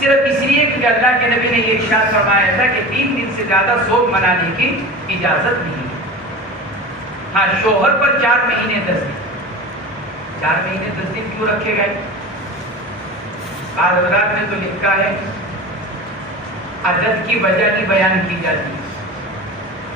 صرف اس لیے کہ اللہ کے نبی نے یہ ارشاد فرمایا تھا کہ 3 دن سے زیادہ صوم منانے کی اجازت نہیں ہے۔ ہاں شوہر پر 4 مہینے 10 دن، 4 مہینے 10 دن کیوں رکھے گئے؟ بعض حضرات نے تو لکھا ہے عدد کی وجہ نہیں بیان کی جاتی،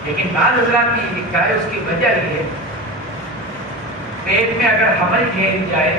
لیکن بعض حضرات نے یہ لکھا ہے اس کی وجہ یہ ہے پیٹ میں اگر حمل ٹھہر جائے،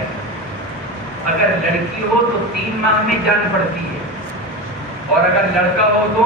اگر لڑکی ہو تو 3 ماہ میں جان پڑتی ہے، اور اگر لڑکا ہو تو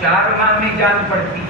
4 ماہ میں جان پڑتی ہے،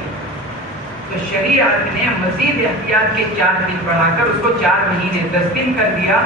تو شریعت نے مزید احتیاط کے 4 دن بڑھا کر اس کو 4 مہینے 10 دن کر دیا،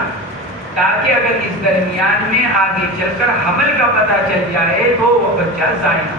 تاکہ اگر اس درمیان میں آگے چل کر حمل کا پتہ چل جائے تو وہ بچہ ضائع نہ ہو۔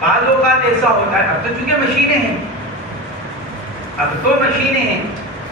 بعض اوقات ایسا ہوتا ہے، اب تو چونکہ مشینیں ہیں،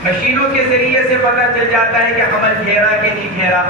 مشینوں کے ذریعے سے پتہ چل جاتا ہے کہ حمل ٹھہرا کہ نہیں ٹھہرا۔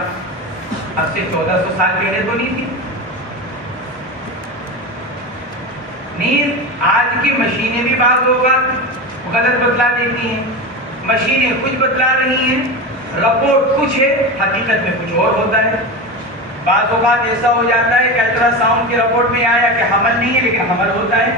اب سے 1400 سال پہلے تو نہیں تھی، آج کی مشینیں بھی بعض اوقات غلط بتلا دیتی ہیں، مشینیں کچھ بتلا رہی ہیں، رپورٹ کچھ ہے، حقیقت میں کچھ اور ہوتا ہے۔ بعض اوقات ایسا ہو جاتا ہے کہ الٹرا ساؤنڈ کی رپورٹ میں آیا کہ حمل نہیں ہے لیکن حمل ہوتا ہے،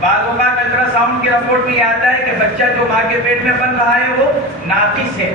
بعض اوقات الٹرا ساؤنڈ کی رپورٹ میں آتا ہے کہ بچہ جو ماں کے پیٹ میں بن رہا ہے وہ ناقص ہے،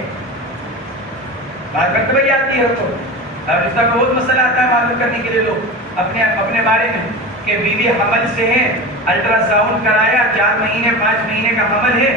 بعض مرتبہ یہ آتی ہے رپورٹ، اور اس کا بہت مسئلہ آتا ہے معلوم کرنے کے لیے لوگ اپنے بارے میں کہ بیوی حمل سے ہے، الٹرا ساؤنڈ کرایا 4 مہینے 5 مہینے کا حمل ہے،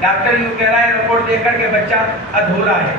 ڈاکٹر یوں کہہ رہا ہے رپورٹ دیکھ کر کے بچہ ادھورا ہے،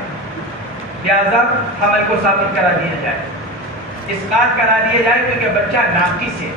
لہذا حمل کو ثابت کرا دیا جائے، اسقاط کرا دیا جائے کیونکہ بچہ ناقص ہے۔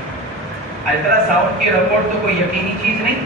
الٹرا ساؤنڈ کی رپورٹ تو کوئی یقینی چیز نہیں،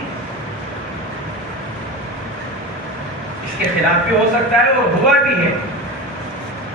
اس کے خلاف بھی ہو سکتا ہے اور ہوا بھی ہے،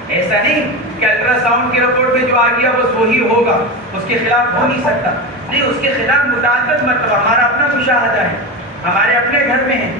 ایسا نہیں کہ الٹرا ساؤنڈ کی رپورٹ میں جو آ گیا بس وہی ہوگا، اس کے خلاف ہو نہیں سکتا، نہیں اس کے خلاف متعدد مرتبہ ہمارا اپنا مشاہدہ ہے، ہمارے اپنے گھر میں ہے۔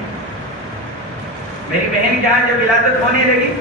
میری بہن جہاں جب ولادت ہونے لگی،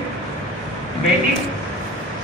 بیٹی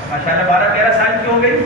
ماشاءاللہ 12-13 سال کی ہو گئی،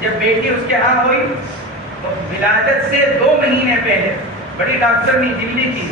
جب بیٹی اس کے ہاں ہوئی تو ولادت سے 2 مہینے پہلے بڑی ڈاکٹرنی دلی کی،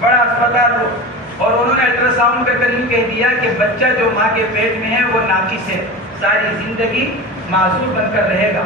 بڑا اسپتال ہو، اور انہوں نے الٹرا ساؤنڈ کر یوں کہہ دیا کہ بچہ جو ماں کے پیٹ میں ہے وہ ناقص ہے، ساری زندگی معذور بن کر رہے گا،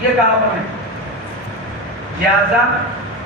یہ کہا انہوں نے، لہذا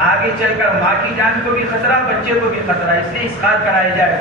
آگے چل کر ماں کی جان کو بھی خطرہ، بچے کو بھی خطرہ، اس لیے اسقاط کرایا جائے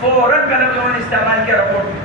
فوراً کا لفظ انہوں نے استعمال کیا رپورٹ میں،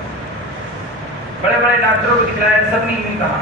بڑے بڑے ڈاکٹروں کو دکھلایا، سب نے یوں کہا۔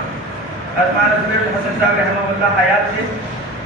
عثمان زبیر الحسن صاحب رحمہ اللہ حیات سے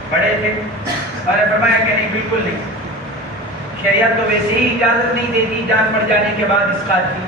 بڑے تھے، اور نے فرمایا کہ نہیں بالکل نہیں، شریعت تو ویسے ہی اجازت نہیں دیتی جان پڑ جانے کے بعد اسقاط کی،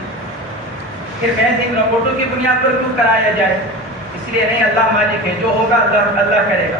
پھر محض ان رپورٹوں کی بنیاد پر کیوں کرایا جائے؟ اس لیے نہیں، اللہ مالک ہے، جو ہوگا اللہ کرے گا،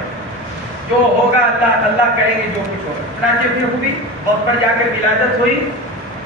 جو ہوگا اللہ کریں گے جو کچھ ہوگا. چنانچہ پھر وہ بھی وقت پر جا کر ولادت ہوئی،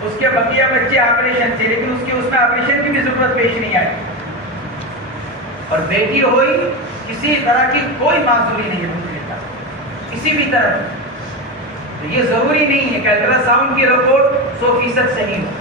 اس کے بقیہ بچے آپریشن تھے، لیکن اس میں آپریشن کی بھی ضرورت پیش نہیں آئی، اور بیٹی ہوئی، کسی طرح کی کوئی معذوری نہیں ہے کسی بھی طرح. تو یہ ضروری نہیں ہے کہ الٹرا ساؤنڈ کی رپورٹ 100% صحیح ہو.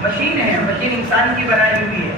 مشین ہے، مشین انسان کی بنائی ہوئی ہے،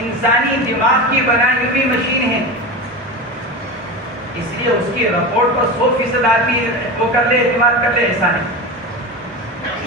انسانی دماغ کی بنائی ہوئی مشین ہے، اس لیے اس کی رپورٹ پر 100% آدمی وہ کر لے، اعتماد کر لے، ایسا نہیں.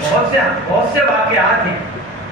بہت سے واقعات ہیں،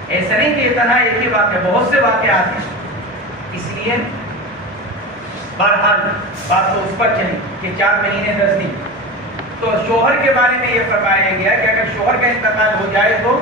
ایسا نہیں کہ اتنا ایک ہی واقعہ، بہت سے واقعات ہیں. اس لیے بہرحال بات تو اس پر چلی کہ 4 مہینے 10 دن. تو شوہر کے بارے میں یہ فرمایا گیا کہ اگر شوہر کا انتقال ہو جائے تو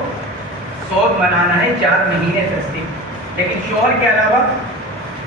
سود منانا ہے 4 مہینے 10 دن، لیکن شوہر کے علاوہ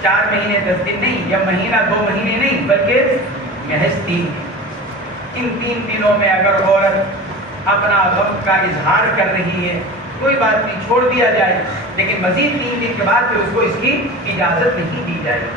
4 مہینے 10 دن نہیں، یا مہینہ 2 مہینے نہیں، بلکہ محض 3 دن. ان 3 دنوں میں اگر عورت اپنا غم کا اظہار کر رہی ہے، کوئی بات نہیں، چھوڑ دیا جائے، لیکن مزید 3 دن کے بعد پھر اس کو اس کی اجازت نہیں دی جائے.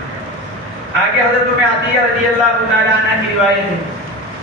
آگے حضرت ام عطیہ رضی اللہ تعالی عنہ کی روایت ہے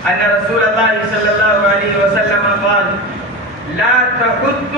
ان رسول اللہ صلی اللہ علیہ وسلم قال لا تحد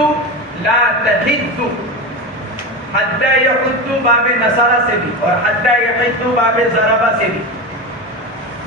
لا تحد حتی یحد باب نصارہ سے بھی، اور حتی یحد باب ضربہ سے بھی،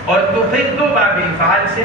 اور تحد باب افعال سے.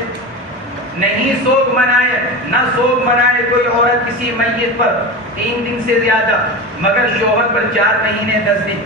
نہیں سوگ منائے، نہ سوگ منائے کوئی عورت کسی میت پر 3 دن سے زیادہ مگر شوہر پر 4 مہینے 10 دن.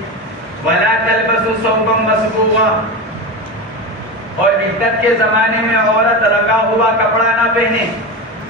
ولا تلبسوا ثوبا مسبوغا، اور عدت کے زمانے میں عورت رنگا ہوا کپڑا نہ پہنے.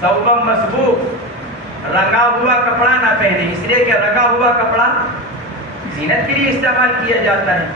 ثوبا مسبوغ، رنگا ہوا کپڑا نہ پہنے، اس لیے کہ رنگا ہوا کپڑا زینت کے لیے استعمال کیا جاتا ہے.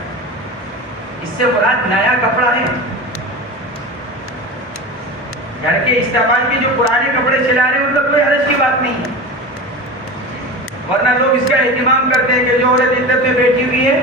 اس سے مراد نیا کپڑا ہے، گھر کے استعمال کے جو پرانے کپڑے چلا رہے ہیں ان کا کوئی حرج کی بات نہیں ہے. ورنہ لوگ اس کا اہتمام کرتے ہیں کہ جو عورت عدت میں بیٹھی ہوئی ہے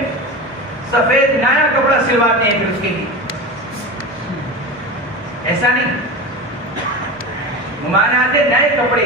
سفید نیا کپڑا سلواتے ہیں پھر اس کے لیے. ایسا نہیں، ممانعت ہے نئے کپڑے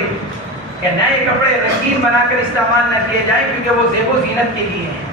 کہ نئے کپڑے رنگین بنا کر استعمال نہ کیے جائیں، کیونکہ وہ زیب و زینت کے لیے ہیں.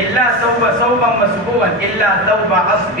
الا ثوبا مسبوغا الا ثوب عصب.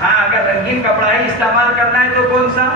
ہاں اگر رنگین کپڑا ہی استعمال کرنا ہے تو کون سا؟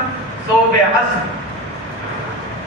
ثوب عصب.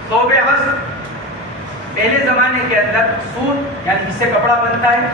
ثوب عصب پہلے زمانے کے اندر سوت یعنی جس سے کپڑا بنتا ہے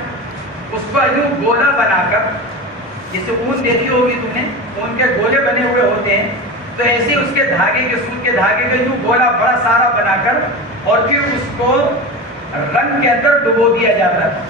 اس کو یوں گولا بنا کر، جسے اون دیکھی ہوگی تم نے، اون کے گولے بنے ہوئے ہوتے ہیں، تو ایسے اس کے دھاگے کے، سوت کے دھاگے کا یوں گولا بڑا سارا بنا کر اور پھر اس کو رنگ کے اندر ڈبو دیا جاتا ہے،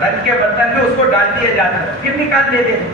رنگ کے برتن میں اس کو ڈال دیا جاتا ہے، پھر نکال دیتے ہیں.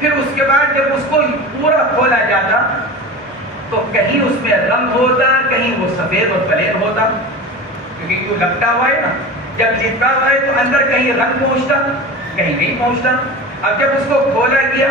پھر اس کے بعد جب اس کو پورا کھولا جاتا تو کہیں اس میں رنگ ہوتا، کہیں وہ سفید اور بلیک ہوتا، کیونکہ یوں لپٹا ہوا ہے نا، جب لپٹا ہوا ہے تو اندر کہیں رنگ پہنچتا کہیں نہیں پہنچتا. اب جب اس کو کھولا گیا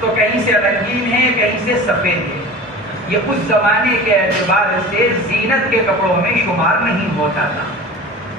تو کہیں سے رنگین ہے کہیں سے سفید ہے. یہ اس زمانے کے اعتبار سے زینت کے کپڑوں میں شمار نہیں ہوتا تھا.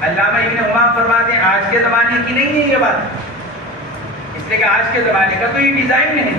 علامہ ابن حمام فرماتے ہیں آج کے زمانے کی نہیں ہے یہ بات، اس لیے کہ آج کے زمانے کا تو یہ ڈیزائن ہے.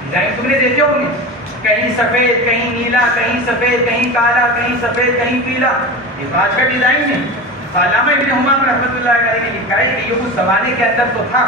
ڈیزائن تم نے دیکھے ہوں گے، کہیں سفید کہیں نیلا، کہیں سفید کہیں کالا، کہیں سفید کہیں پیلا، یہ تو آج کا ڈیزائن ہے. علامہ ابن حمام رحمۃ اللہ علیہ نے لکھا ہے کہ یہ اس زمانے کے اندر تو تھا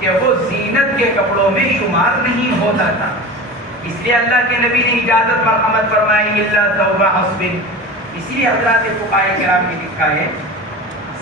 کہ وہ زینت کے کپڑوں میں شمار نہیں ہوتا تھا. اس لیے اللہ کے نبی نے اجازت مرحمت فرمائی الا ثوب عصب. اسی لیے حضرات فقہاء کرام نے لکھا ہے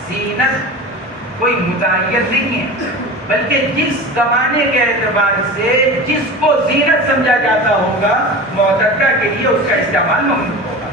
زینت کوئی متعین نہیں ہے، بلکہ جس زمانے کے اعتبار سے جس کو زینت سمجھا جاتا ہوگا معتدہ کے لیے اس کا استعمال ممنوع ہوگا.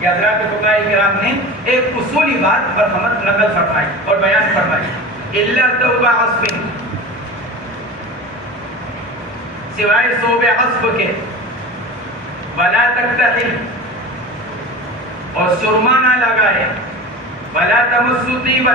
یہ حضرات فقہاء کرام نے ایک اصولی بات مرحمت نقل فرمائی اور بیان فرمائی الا ثوب عصب، سوائے ثوب عصب کے. ولا تکتحل، اور سرما نہ لگائے. ولا تمس طیبا،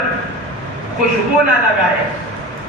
خوشبو نہ لگائے.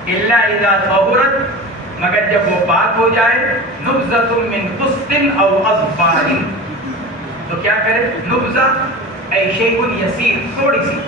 الا اذا طہرت، مگر جب وہ پاک ہو جائے. نبذۃ من قسط او اظفار، تو کیا کرے؟ نبذہ ای شیء یسیر، تھوڑی سی.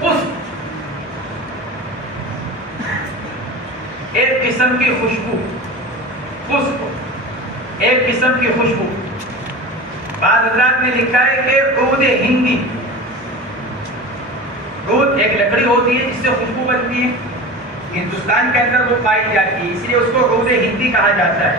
قسط ایک قسم کی خوشبو، قسط ایک قسم کی خوشبو. بعض حضرات نے لکھا ہے کہ عود ہندی، عود ایک لکڑی ہوتی ہے جس سے خوشبو بنتی ہے، ہندوستان کے اندر وہ پائی جاتی ہے، اس لیے اس کو عود ہندی کہا جاتا ہے۔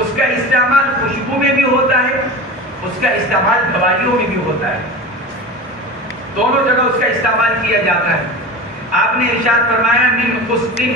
اس کا استعمال خوشبو میں بھی ہوتا ہے، اس کا استعمال دوائیوں میں بھی ہوتا ہے، دونوں جگہ اس کا استعمال کیا جاتا ہے۔ آپ نے ارشاد فرمایا من قسطن،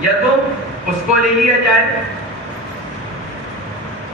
یا تو اس کو لے لیا جائے،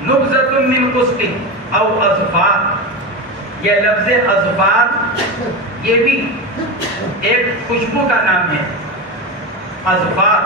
نبذۃ من قسطن او اظفار، یہ لفظ اظفار یہ بھی ایک خوشبو کا نام ہے۔ اظفار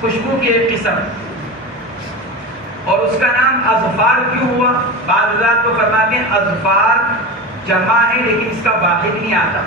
خوشبو کی ایک قسم، اور اس کا نام اظفار کیوں ہوا؟ بعض حضرات کو فرماتے ہیں اظفار جمع ہے لیکن اس کا واحد نہیں آتا،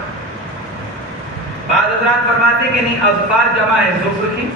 بعض حضرات فرماتے ہیں کہ نہیں اظفار جمع ہے ظفر کی،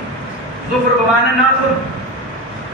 ظفر بمعنی ناخن،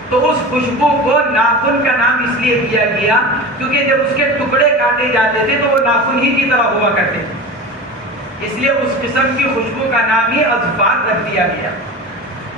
تو اس خوشبو کو ناخن کا نام اس لیے دیا گیا کیونکہ جب اس کے ٹکڑے کاٹے جاتے تھے تو وہ ناخن ہی کی طرح ہوا کرتے تھے، اس لیے اس قسم کی خوشبو کا نام ہی اظفار رکھ دیا گیا۔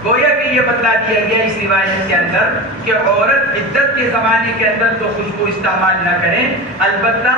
گویا کہ یہ بتلا دیا گیا اس روایت کے اندر کہ عورت عدت کے زمانے کے اندر تو خوشبو استعمال نہ کریں، البتہ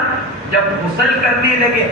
جب غسل کرنے لگے،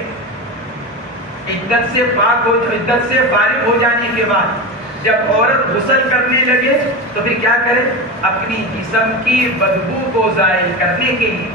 عدت سے فارغ ہو جانے کے بعد جب عورت غسل کرنے لگے تو پھر کیا کرے؟ اپنی جسم کی بدبو کو زائل کرنے کے لیے،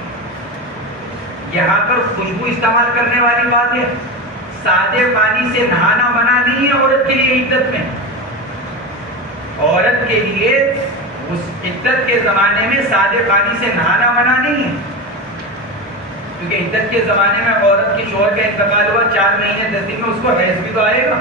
یہاں پر خوشبو استعمال کرنے والی بات ہے، سادے پانی سے نہانا منع نہیں ہے عورت کے لیے عدت میں، عورت کے لیے اس عدت کے زمانے میں سادے پانی سے نہانا منع نہیں ہے، کیونکہ عدت کے زمانے میں عورت کے شوہر کا انتقال ہوا 4 مہینے 10 دن میں اس کو حیض بھی تو آئے گا،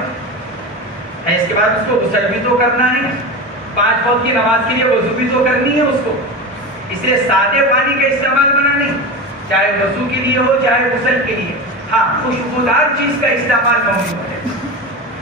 حیض کے بعد اس کو غسل بھی تو کرنا ہے، 5 وقت کی نماز کے لیے وضو بھی تو کرنی ہے اس کو، اس لیے سادے پانی کا استعمال منع نہیں، چاہے وضو کے لیے ہو چاہے غسل کے لیے، ہاں خوشبودار چیز کا استعمال ممنوع ہے۔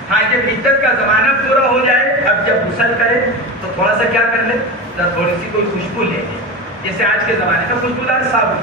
ہاں جب عدت کا زمانہ پورا ہو جائے، اب جب غسل کرے تو تھوڑا سا کیا کر لے، تھوڑی سی کوئی خوشبو لے لے، جیسے آج کے زمانے میں خوشبودار صابن،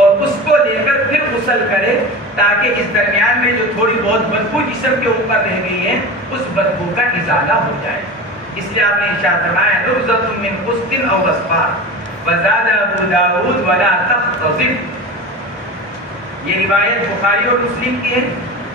اور اس کو لے کر پھر غسل کرے تاکہ اس درمیان میں جو تھوڑی بہت بدبو جسم کے اوپر رہ گئی ہے اس بدبو کا ازالہ ہو جائے۔ اس لیے آپ نے ارشاد فرمایا نبذۃ من قسطن او اظفار وزاد ابو داؤد ولا تختصف، یہ روایت بخاری اور مسلم کی ہے،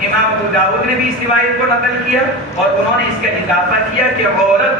امام ابو داؤد نے بھی اس روایت کو نقل کیا اور انہوں نے اس کا اضافہ کیا کہ عورت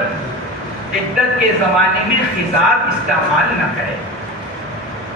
عدت کے زمانے میں خضاب استعمال نہ کرے،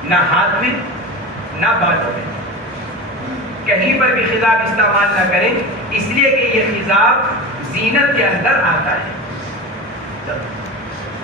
نہ ہاتھ میں نہ بالوں میں، کہیں پر بھی خضاب استعمال نہ کرے، اس لیے کہ یہ خضاب زینت کے اندر آتا ہے۔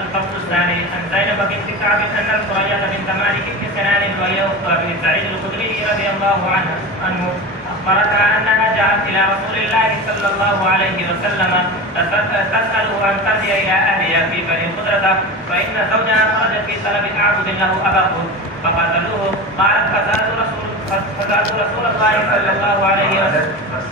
الفصل الثاني عن زينب بنت كعب ان القرية بنت مالك بن سنان وهي اخت ابي سعيد الخدري رضي الله عنه اخبرتها انها جاءت الى رسول الله صلى الله عليه وسلم تساله ان ترجع الى اهلها في بني خضرة فان زوجها خرج في طلب اعبد له اباه فقتلوه، قالت فسالت رسول الله صلى الله عليه وسلم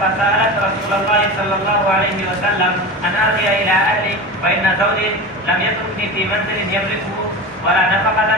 فسألت رسول الله صلى الله عليه وسلم أن أرجع إلى أهلي فإن زوجي لم يتركني في منزل يملكه ولا نفقة،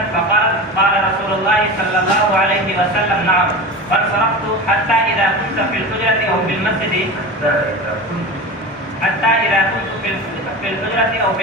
قال رسول الله صلى الله عليه وسلم نعم، فانصرفت حتى إذا كنت في الحجرة أو في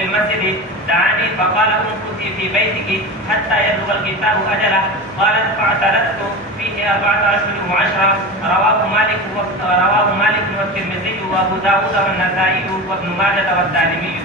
المسجد دعاني فقال امكثي في بيتك حتى يبلغ الكتاب أجله، قالت فاعترفت فيه 14 و10، رواه مالك والترمذي وابو داود والنسائي وابن ماجه والدارمي۔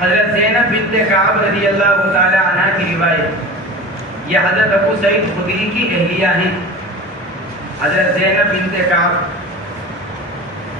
حضرت زینب بنت کعب رضی اللہ تعالی عنہ کی روایت، یہ حضرت ابو سعید خدری کی اہلیہ ہیں۔ حضرت زینب بنت کعب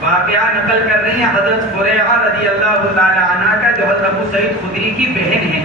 واقعہ نقل کر رہی ہیں حضرت فریعہ رضی اللہ تعالی عنہ کا، جو حضرت ابو سعید خدری کی بہن ہیں،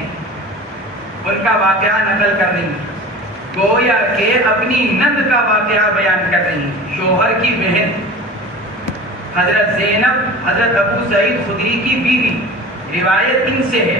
ان کا واقعہ نقل کر رہی ہیں، گویا کہ اپنی نند کا واقعہ بیان کر رہی ہیں، شوہر کی بہن حضرت زینب حضرت ابو سعید خدری کی بیوی، روایت ان سے ہے،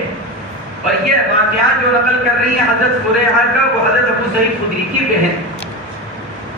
اور یہ واقعہ جو نقل کر رہی ہیں حضرت فریعہ کا، وہ حضرت ابو سعید خدری کی بہن،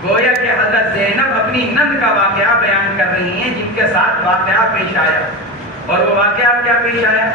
گویا کہ حضرت زینب اپنی نند کا واقعہ بیان کر رہی ہیں جن کے ساتھ واقعہ پیش آیا، اور وہ واقعہ کیا پیش آیا؟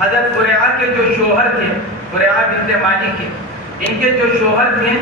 حضرت فریعہ کے جو شوہر تھے، فریعہ بنت مالک کے، ان کے جو شوہر تھے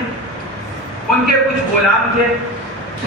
ان کے کچھ غلام تھے،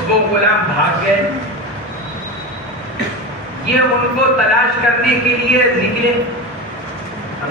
وہ غلام بھاگ گئے، یہ ان کو تلاش کرنے کے لیے نکلے،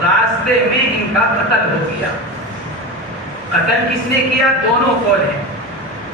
راستے میں ان کا قتل ہو گیا، قتل کس نے کیا؟ دونوں قول ہیں.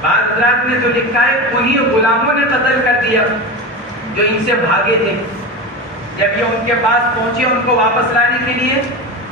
بعض حضرات نے تو لکھا ہے انہی غلاموں نے قتل کر دیا جو ان سے بھاگے تھے. جب یہ ان کے پاس پہنچے ان کو واپس لانے کے لیے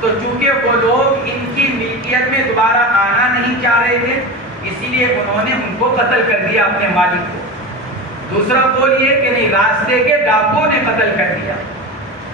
تو چونکہ وہ لوگ ان کی ملکیت میں دوبارہ آنا نہیں چاہ رہے تھے اسی لیے انہوں نے ان کو قتل کر دیا اپنے مالک کو. دوسرا قول یہ کہ نہیں، راستے کے ڈاکوؤں نے قتل کر دیا.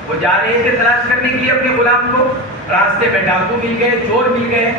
وہ جا رہے تھے تلاش کرنے کے لیے اپنے غلام کو، راستے میں ڈاکو مل گئے، چور مل گئے،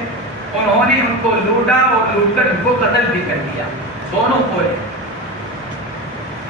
انہوں نے ان کو لوٹا اور لوٹ کر ان کو قتل بھی کر دیا. دونوں قول ہیں.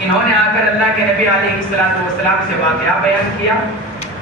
انہوں نے آ کر اللہ کے نبی علیہ السلام سے واقعہ بیان کیا.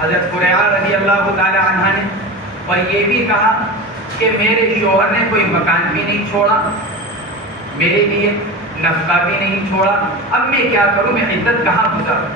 حضرت فریعہ رضی اللہ تعالی عنہ نے اور یہ بھی کہا کہ میرے شوہر نے کوئی مکان بھی نہیں چھوڑا، میرے لیے نفقہ بھی نہیں چھوڑا، اب میں کیا کروں، میں عدت کہاں گزاروں؟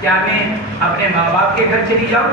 کیا میں اپنے ماں باپ کے گھر چلی جاؤں؟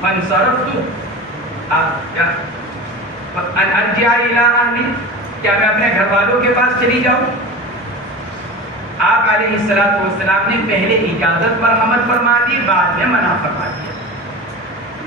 فانصرفت ان ارجع الی اہلی، کیا میں اپنے گھر والوں کے پاس چلی جاؤں؟ آپ علیہ السلام نے پہلے اجازت مرحمت فرما دی، بعد میں منع فرما دیا.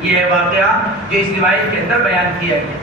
یہ واقعہ جو اس روایت کے اندر بیان کیا گیا.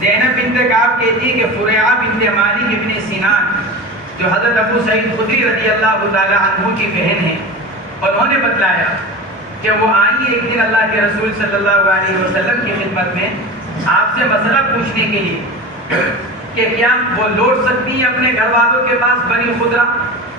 زینب بنت کعب کہتی کہ فریعہ بنت مالک ابن سنان جو حضرت ابو سعید خدری رضی اللہ تعالی عنہ کی بہن ہیں، انہوں نے بتلایا کہ وہ آئی ایک دن اللہ کے رسول صلی اللہ علیہ وسلم کی خدمت میں آپ سے مسئلہ پوچھنے کے لیے کہ کیا وہ لوٹ سکتی ہیں اپنے گھر والوں کے پاس بنی خدرہ.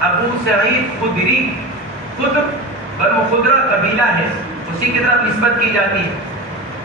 ابو سعید خدری، خدر بنو خدرہ قبیلہ ہے، اسی کی طرف نسبت کی جاتی ہے.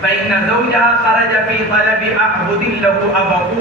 فإن زوجها خرج في طلب أعبد له أبوه،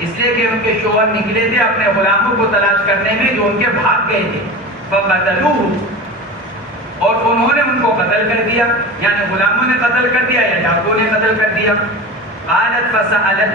اس لیے کہ ان کے شوہر نکلے تھے اپنے غلاموں کو تلاش کرنے میں جو ان کے بھاگ گئے تھے. فقتلوه، اور انہوں نے ان کو قتل کر دیا، یعنی غلاموں نے قتل کر دیا یا ڈاکوؤں نے قتل کر دیا. قالت فسألت،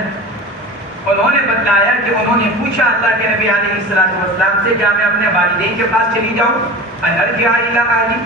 انہوں نے بتلایا کہ انہوں نے پوچھا اللہ کے نبی علیہ السلام سے کیا میں اپنے والدین کے پاس چلی جاؤں؟ ان ارجع الی اہلی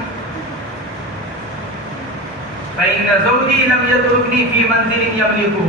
فإن زوجی لم يتركني في منزل يملكه،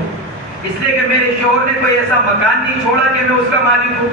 اس لیے کہ میرے شوہر نے کوئی ایسا مکان نہیں چھوڑا کہ میں اس کا مالک ہوں،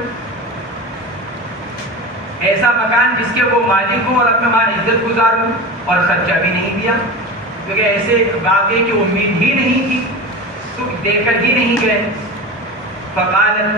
ایسا مکان جس کے وہ مالک ہوں اور اپنے مال عزت گزار ہوں، اور خرچہ بھی نہیں دیا کیونکہ ایسے واقعے کی امید ہی نہیں تھی تو دے کر ہی نہیں گئے. فقالت،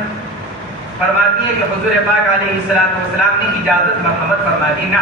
فرماتی ہے کہ حضور پاک علیہ السلام نے اجازت مرحمت فرما دی، نہ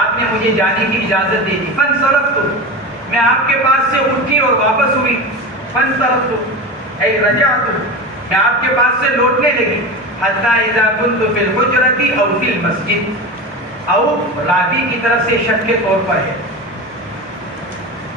آپ نے مجھے جانے کی اجازت دے دی. فانصرفت، میں آپ کے پاس سے اٹھی اور واپس ہوئی. فانصرفت ای رجعت، میں آپ کے پاس سے لوٹنے لگی. حتی اذا كنت فی الحجرۃ او فی المسجد، او راوی کی طرف سے شک کے طور پر ہے،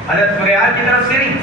حضرت فریعہ کی طرف سے نہیں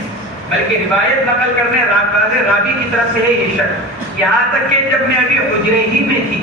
بلکہ روایت نقل کرنے راوی کی طرف سے ہے یہ شک. یہاں تک کہ جب میں ابھی حجرے ہی میں تھی،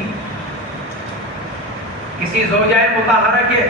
کسی زوجہ مطہرہ کے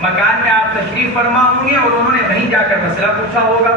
مکان میں آپ تشریف فرما ہوں گے اور انہوں نے وہیں جا کر مسئلہ پوچھا ہوگا،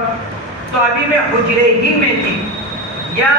تو ابھی میں حجرے ہی میں تھی یا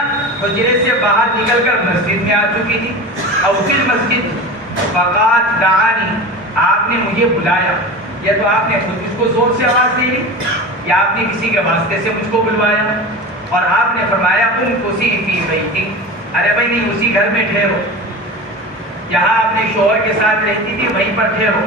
حجرے سے باہر نکل کر مسجد میں آ چکی تھی. او فی المسجد فقال دعانی، آپ نے مجھے بلایا، یا تو آپ نے خود اس کو زور سے آواز دے لی یا آپ نے کسی کے واسطے سے مجھ کو بلوایا، اور آپ نے فرمایا قم کسی فی بیتی، ارے بھائی نہیں اسی گھر میں ٹھہرو جہاں آپ نے شوہر کے ساتھ رہتی تھی وہیں پر ٹھہرو.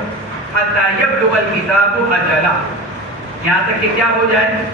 حتی یبلغ الکتاب اجلہ، یہاں تک کہ کیا ہو جائے،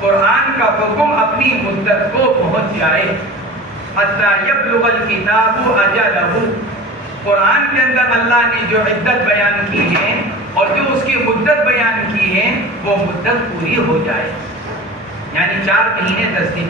قرآن کا حکم اپنی مدت کو پہنچ جائے. حتی یبلغ الکتاب اجلہ، قرآن کے اندر اللہ نے جو عدت بیان کی ہے اور جو اس کی مدت بیان کی ہے وہ مدت پوری ہو جائے، یعنی 4 مہینے 10 دن.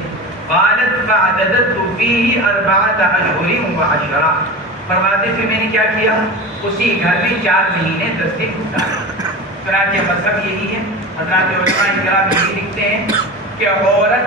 قالت فعددت فیہ 4 اشہر و 10، فرماتے پھر میں نے کیا کیا، اسی گھر میں 4 مہینے 10 دن گزارے. چنانچہ مذہب یہی ہے، حضرات علماء کرام یہی لکھتے ہیں کہ عورت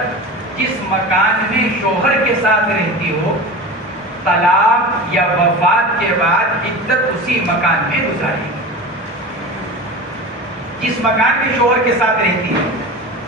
جس مکان میں شوہر کے ساتھ رہتی ہو، طلاق یا وفات کے بعد عدت اسی مکان میں گزارے گی. جس مکان میں شوہر کے ساتھ رہتی ہے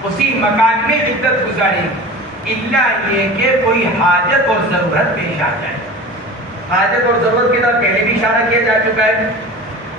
اسی مکان میں عدت گزارے گی، الا یہ کہ کوئی حاجت اور ضرورت پیش آ جائے. حاجت اور ضرورت کی طرف پہلے بھی اشارہ کیا جا چکا ہے،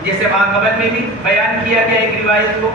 جیسے ماقبل میں بھی بیان کیا گیا ایک روایت کو.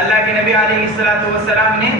اللہ کے نبی علیہ السلام نے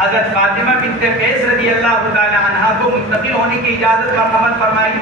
حضرت فاطمہ بنت قیس رضی اللہ تعالی عنہا کو منتقل ہونے کی اجازت مرحمت فرمائی.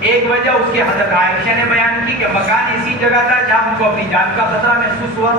ایک وجہ اس کی حضرت عائشہ نے بیان کی کہ مکان اسی جگہ تھا جہاں ہم کو اپنی جان کا خطرہ محسوس ہوا.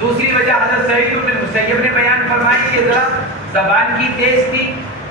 دوسری وجہ حضرت سعید بن مسیب نے بیان فرمائی کہ ذرا زبان کی تیز تھی.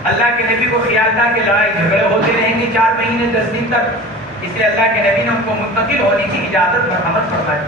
اللہ کے نبی کو خیال تھا کہ لڑائی جھگڑے ہوتے رہیں گے 4 مہینے 10 دن تک، اس لیے اللہ کے نبی نے ان کو منتقل ہونے کی اجازت مرحمت فرمائی.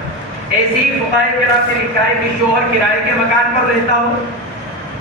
ایسے ہی فقہائے کرام سے لکھا ہے کہ شوہر کرائے کے مکان پر رہتا ہو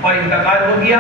اور انتقال ہو گیا،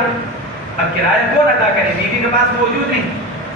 اب کرایہ کون ادا کرے؟ بیوی کے پاس موجود نہیں،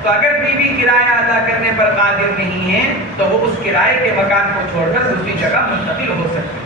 تو اگر بیوی کرایہ ادا کرنے پر قادر نہیں ہے تو وہ اس کرائے کے مکان کو چھوڑ کر دوسری جگہ منتقل ہو سکتی ہے.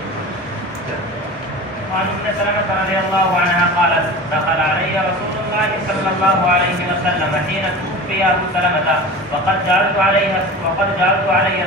وعن ام سلمة رضي الله عنها قالت دخل علي رسول الله صلى الله عليه وسلم حين توفي ابو سلمة وقد جعلت عليه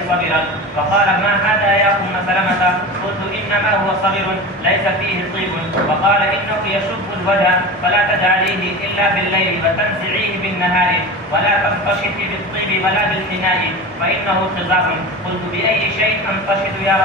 صبرا فقال ما هذا يا ام سلمة؟ قلت انما هو صبر ليس فيه طيب. وقال انه يشب الوجه فلا تجعليه الا بالليل وتنزعيه بالنهار ولا تنتشطي بالطيب ولا بالحناء فانه قذاف. قلت باي شيء انتشط يا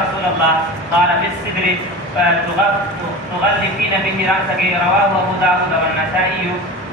رسول الله؟ قال بالسدر تغلفين به رأسك. رواه أبو داود والنسائي.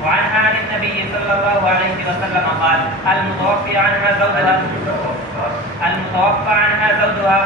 وعنها عن النبي صلى الله عليه وسلم قال المتوفى عنها زوجها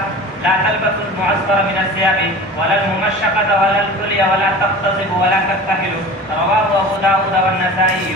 لا تلبس المعصفر من الثياب ولا الممشقة ولا الحلي ولا تغتصب ولا تكتحل. رواه أبو داود والنسائي.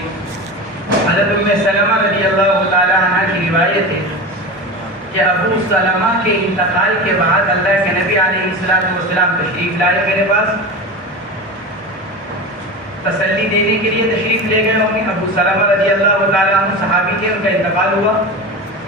حضرت ام سلمہ رضی اللہ تعالی عنہ کی روایت ہے کہ ابو سلمہ کے انتقال کے بعد اللہ کے نبی علیہ السلام تشریف لائے میرے پاس، تسلی دینے کے لیے تشریف لے گئے ہوں گے. ابو سلمہ رضی اللہ تعالیٰ عنہ صحابی تھے، ان کا انتقال ہوا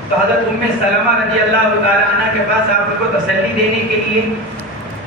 تو حضرت ام سلمہ رضی اللہ تعالیٰ عنہ کے پاس آپ کو تسلی دینے کے لیے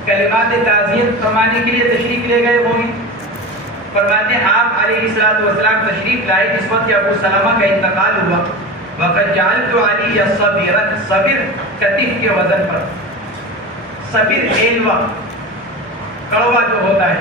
کلمات تعزیت فرمانے کے لیے تشریف لے گئے ہوں گے. فرماتے ہیں آپ علیہ السلام تشریف لائے جس وقت ابو سلمہ کا انتقال ہوا. وقد جعلت علی صبرا، صبر کتف کے وزن پر، صبر ایلوا کڑوا جو ہوتا ہے.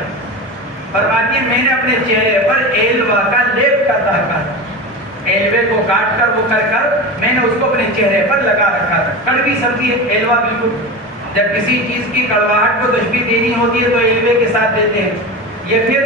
فرماتی ہے میں نے اپنے چہرے پر ایلوا کا لیپ کرتا رکھا تھا، ایلوے کو کاٹ کر وہ کر میں نے اس کو اپنے چہرے پر لگا رکھا تھا. کڑوی سبزی ہے ایلوا، بالکل جب کسی چیز کی کڑواہٹ کو تشبیہ دینی ہوتی ہے تو ایلوے کے ساتھ دیتے ہیں. یہ پھر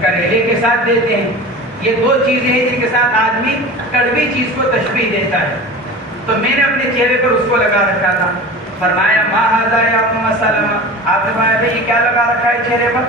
کریلے کے ساتھ دیتے ہیں. یہ 2 چیزیں ہیں جن کے ساتھ آدمی کڑوی چیز کو تشبیہ دیتا ہے. تو میں نے اپنے چہرے پر اس کو لگا رکھا تھا. فرمایا ما ھذا یا ام سلمہ، آپ نے فرمایا یہ کیا لگا رکھا ہے چہرے پر؟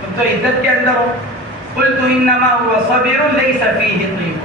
تم تو عزت کے اندر ہو. قلت انما هو صبر ليس فيه طيب.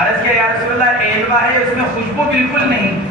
عرض کیا یا رسول اللہ ایلوا ہے اس میں خوشبو بالکل نہیں.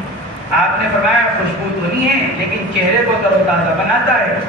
آپ نے فرمایا خوشبو تو نہیں ہے لیکن چہرے کو تر و تازہ بناتا ہے.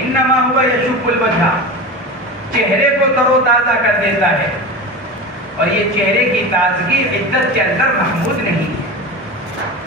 انما هو يشب الوجه، چہرے کو تر و تازہ کر دیتا ہے. اور یہ چہرے کی تازگی عدت کے اندر محمود نہیں ہے.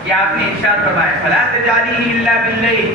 یہ آپ نے ارشاد فرمایا فلا تجعلیہ الا باللیل.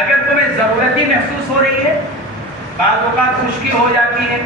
اگر تمہیں ضرورتی محسوس ہو رہی ہے، بعض اوقات خشکی ہو جاتی ہے،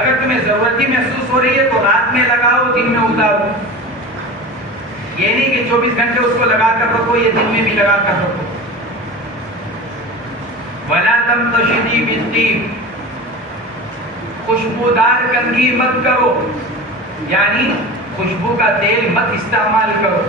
اگر تمہیں ضرورتی محسوس ہو رہی ہے تو رات میں لگاؤ، دن میں اتارو. یہ نہیں کہ 24 گھنٹے اس کو لگا کر رکھو، یہ دن میں بھی لگا کر رکھو. ولا تمتشطی بالطیب، خوشبودار کنگھی مت کرو، یعنی خوشبو کا تیل مت استعمال کرو.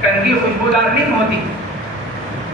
کنگھی خوشبودار نہیں ہوتی،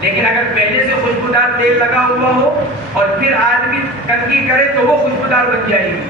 لیکن اگر پہلے سے خوشبودار تیل لگا ہوا ہو اور پھر آدمی کنگھی کرے تو وہ خوشبودار بن جائے گی.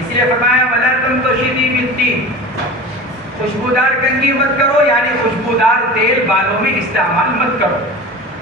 اس لیے فرمایا ولا تمتشطی بالطیب، خوشبودار کنگھی مت کرو، یعنی خوشبودار تیل بالوں میں استعمال مت کرو.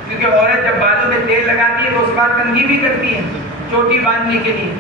کیونکہ عورت جب بالوں میں تیل لگاتی ہے تو اس بعد کنگھی بھی کرتی ہے چوٹی باندھنے کے لیے.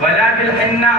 ولا بالحنہ،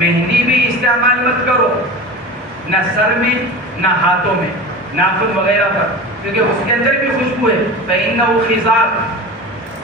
مہندی بھی استعمال مت کرو، نہ سر میں نہ ہاتھوں میں، ناخن وغیرہ پر، کیونکہ اس کے اندر بھی خوشبو ہے. فإنه خضاب،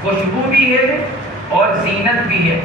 خوشبو بھی ہے اور زینت بھی ہے.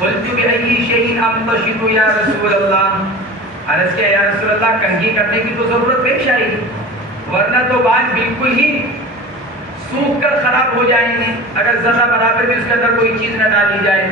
قلت بأي شيء أمتشط یا رسول اللہ، عرض کیا یا رسول اللہ کنگھی کرنے کی تو ضرورت پیش آئے گی، ورنہ تو بال بالکل ہی سوکھ کر خراب ہو جائیں گے اگر ذرہ برابر بھی اس کے اندر کوئی چیز نہ ڈالی جائے.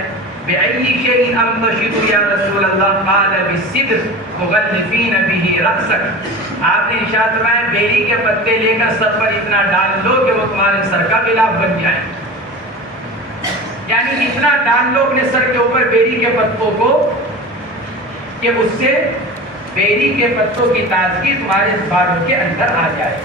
بأي شيء أمتشط یا رسول اللہ؟ قال بالسدر تغلفين به رأسك. آپ نے ارشاد فرمایا بیری کے پتے لے کر سر پر اتنا ڈال دو کہ وہ تمہارے سر کا غلاف بن جائے. یعنی اتنا ڈال دو اپنے سر کے اوپر بیری کے پتوں کو کہ اس سے بیری کے پتوں کی تازگی تمہارے بالوں کے اندر آ جائے،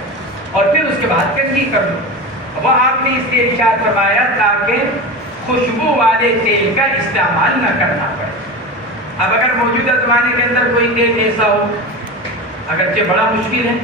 اور پھر اس کے بعد کنگھی کر لو. وہ آپ نے اس لیے ارشاد فرمایا تاکہ خوشبو والے تیل کا استعمال نہ کرنا پڑے۔ اب اگر موجودہ زمانے کے اندر کوئی تیل ایسا ہو، اگرچہ بڑا مشکل ہے،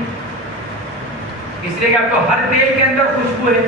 اس لیے کہ اب تو ہر تیل کے اندر خوشبو ہے،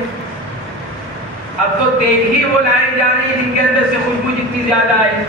اب تو تیل ہی وہ لائے جا رہے ہیں جن کے اندر سے خوشبو جتنی زیادہ آئے۔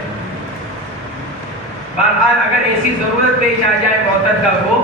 بہرحال اگر ایسی ضرورت پیش آ جائے معتدہ کو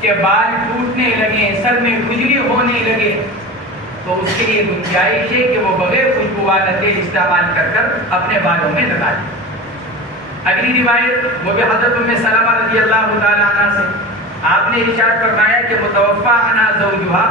کہ بال ٹوٹنے لگے، سر میں کھجلی ہونے لگے، تو اس کے لیے گنجائش ہے کہ وہ بغیر خوشبو والا تیل استعمال کر اپنے بالوں میں لگا لے۔ اگلی روایت وہ بھی حضرت ام سلمہ رضی اللہ تعالی عنہ سے، آپ نے ارشاد فرمایا کہ متوفی عنہا زوجہا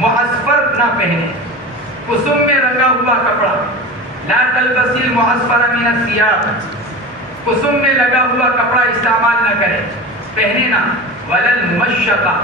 معصفر نہ پہنے، کسم میں رنگا ہوا کپڑا، لا تلبسی المعصفر من الثياب، کسم میں لگا ہوا کپڑا استعمال نہ کرے، پہنے نہ، ولا المشقہ،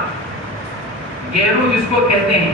گیرو جس کو کہتے ہیں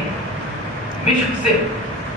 مشق سے،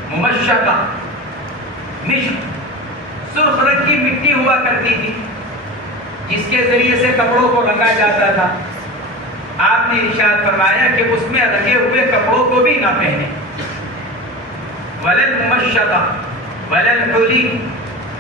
ممشقہ، مشق سرخ رنگ کی مٹی ہوا کرتی تھی جس کے ذریعے سے کپڑوں کو رنگا جاتا تھا، آپ نے ارشاد فرمایا کہ اس میں رنگے ہوئے کپڑوں کو بھی نہ پہنے، ولا الممشقہ ولا الحلی،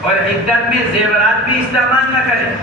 اور عدت میں زیورات بھی استعمال نہ کرے،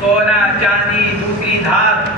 سونا چاندی دوسری دھات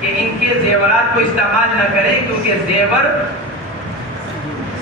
کہ ان کے زیورات کو استعمال نہ کریں، کیونکہ زیور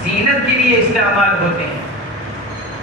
زینت کے لیے استعمال ہوتے ہیں،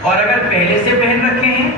اور اگر پہلے سے پہن رکھے ہیں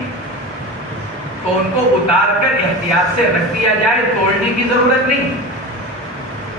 تو ان کو اتار کر احتیاط سے رکھ دیا جائے، توڑنے کی ضرورت نہیں،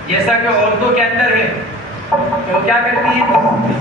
جیسا کہ عورتوں کے اندر ہے، وہ کیا کرتی ہیں،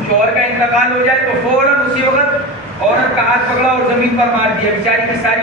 شوہر کا انتقال ہو جائے تو فوراً اسی وقت عورت کا ہاتھ پکڑا اور زمین پر مار دیا، بیچاری کی ساری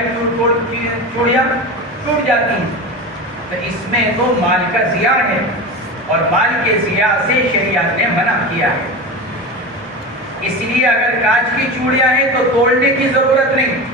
چوڑیاں ٹوٹ جاتی ہیں۔ تو اس میں تو مال کا ضیاع ہے، اور مال کے ضیاع سے شریعت نے منع کیا ہے، اس لیے اگر کانچ کی چوڑیاں ہیں تو توڑنے کی ضرورت نہیں،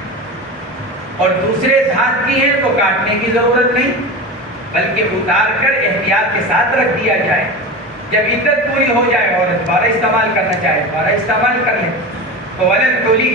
اور دوسرے دھات کی ہیں تو کاٹنے کی ضرورت نہیں، بلکہ اتار کر احتیاط کے ساتھ رکھ دیا جائے، جب عدت پوری ہو جائے اور دوبارہ استعمال کرنا چاہے دوبارہ استعمال کر لیں۔ تو ولا الحلی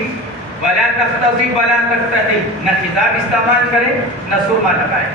ولا تختصب ولا تختتب، نہ خضاب استعمال کرے نہ سرما لگائے۔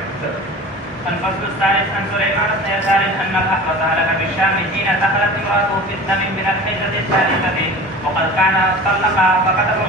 الفصل الثالث عن سليمان بن يسار أن الأحوص هلك بالشام حين دخلت امرأته في الدم من الحجة الثالثة وقد كان طلقها، فكتب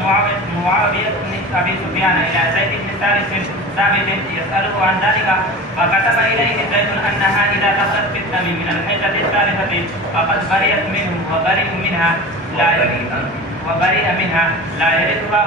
معاوية بن أبي سفيان إلى زيد بن ثابت يسأله عن ذلك، فكتب إليه زيد أنها إذا دخلت في الدم من الحجة الثالثة فقد برئت منه وبرئ منها لا يرثها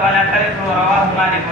ولا ترثه، رواه مالك۔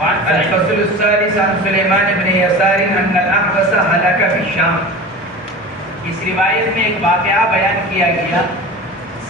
الفصل الثالث عن سلیمان بن یسار ان الاحوص ہلک بالشام، اس روایت میں ایک واقعہ بیان کیا گیا،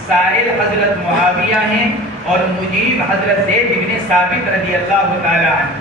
سائل حضرت معاویہ ہیں اور مجیب حضرت زید بن ثابت رضی اللہ تعالی عنہ۔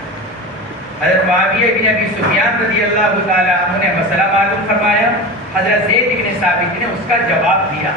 حضرت معاویہ بن ابی سفیان رضی اللہ تعالی عنہ نے مسئلہ معلوم فرمایا، حضرت زید بن ثابت نے اس کا جواب دیا۔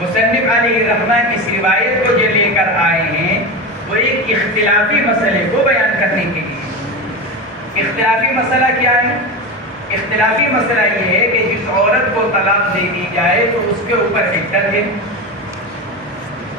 مصنف علیہ الرحمہ اس روایت کو جو لے کر آئے ہیں وہ ایک اختلافی مسئلے کو بیان کرنے کے لیے۔ اختلافی مسئلہ کیا ہے؟ اختلافی مسئلہ یہ ہے کہ جس عورت کو طلاق دے دی جائے تو اس کے اوپر عدت ہے،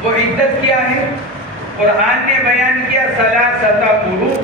وہ عدت کیا ہے؟ قرآن نے بیان کیا ثلاثۃ قروء،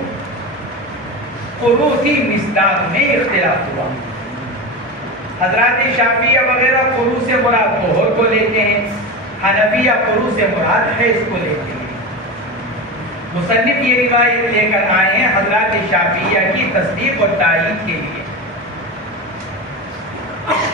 قروء کی مصداق میں اختلاف ہوا۔ حضرات شافعیہ وغیرہ قروء سے مراد طہور کو لیتے ہیں، حنفیہ قروء سے مراد حیض کو لیتے ہیں۔ مصنف یہ روایت لے کر آئے ہیں حضرات شافعیہ کی تصدیق اور تائید کے لیے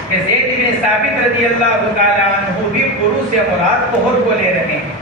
کہ زید بن ثابت رضی اللہ تعالی عنہ بھی قروء سے مراد طہور کو لے رہے ہیں۔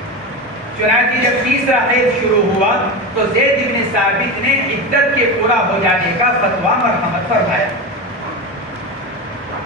چنانچہ جب تیسرا حیض شروع ہوا تو زید بن ثابت نے عدت کے پورا ہو جانے کا فتویٰ مرحمت فرمایا۔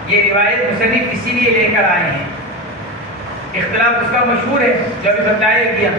یہ روایت مصنف اسی لیے لے کر آئے ہیں۔ اختلاف اس کا مشہور ہے جو ابھی بتایا گیا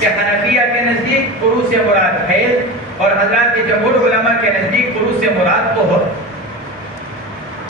کہ حنفیہ کے نزدیک قروء سے مراد حیض اور حضرات جمہور علماء کے نزدیک قروء سے مراد طہور۔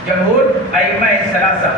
جمہور ائمہ ثلاثہ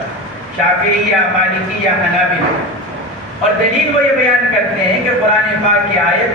شافعیہ، مالکیہ، حنابلہ، اور دلیل وہ یہ بیان کرتے ہیں کہ قرآن پاک کی آیت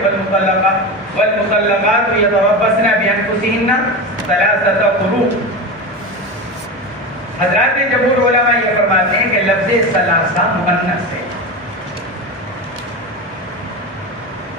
والمطلقات یتربصن بانفسہن ثلاثۃ قروء، حضرات جمہور علماء یہ فرماتے ہیں کہ لفظ ثلاثہ مؤنث ہے،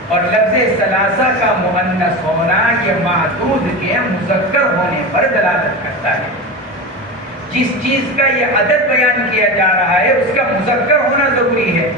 اور لفظ ثلاثہ کا مؤنث ہونا یہ معدود کے مذکر ہونے پر دلالت کرتا ہے۔ جس چیز کا یہ عدد بیان کیا جا رہا ہے اس کا مذکر ہونا ضروری ہے،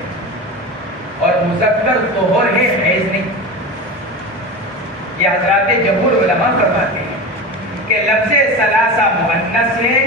اور مذکر طہر ہے، حیض نہیں۔ یہ حضرات جمہور علماء فرماتے ہیں کہ لفظ ثلاثہ مؤنث ہے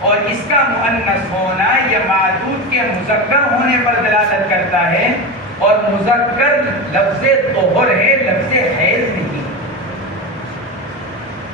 اور اس کا مؤنث ہونا یہ معدود کے مذکر ہونے پر دلالت کرتا ہے، اور مذکر لفظ طہر ہے، لفظ حیض نہیں۔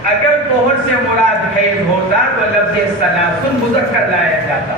اگر طہر سے مراد حیض ہوتا تو لفظ ثلاثن مذکر لایا جاتا،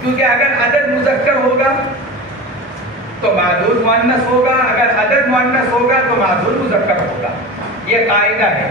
کیونکہ اگر عدد مذکر ہوگا تو معدود مؤنث ہوگا، اگر عدد مؤنث ہوگا تو معدود مذکر ہوگا، یہ قاعدہ ہے۔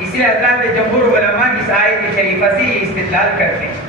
اس لیے حضرات جمہور علماء اس آیت شریفہ سے یہ استدلال کرتے ہیں۔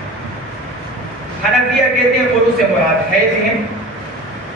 حنفیہ کہتے ہیں وضو سے مراد حیض ہے،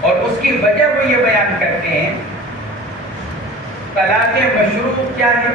اور اس کی وجہ وہ یہ بیان کرتے ہیں طلاق مشروع کیا ہے؟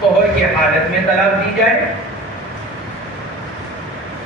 طہر کی حالت میں طلاق دی جائے۔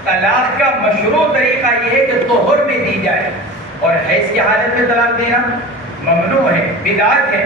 طلاق کا مشروع طریقہ یہ ہے کہ طہر میں دی جائے، اور حیض کی حالت میں طلاق دینا ممنوع ہے، بدعت ہے،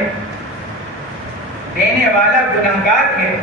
دینے والا گناہگار ہے۔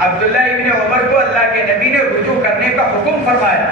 عبداللہ ابن عمر کو اللہ کے نبی نے رجوع کرنے کا حکم فرمایا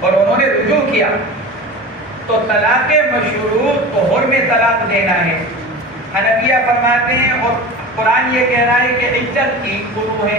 اور انہوں نے رجوع کیا، تو طلاق مشروع طہر میں طلاق دینا ہے۔ حنفیہ فرماتے ہیں اور قرآن یہ کہہ رہا ہے کہ عدت کی قروء ہے،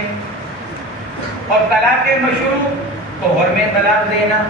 اور طلاق مشروع طہر میں طلاق دینا۔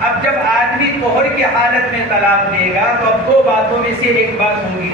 اب جب آدمی طہر کی حالت میں طلاق دے گا تو اب دو باتوں میں سے ایک بات ہوگی،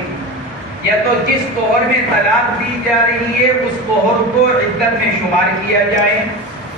یا تو جس طہر میں طلاق دی جا رہی ہے اس طہر کو عدت میں شمار کیا جائے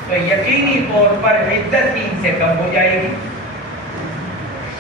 تو یقینی طور پر عدت 3 سے کم ہو جائے گی،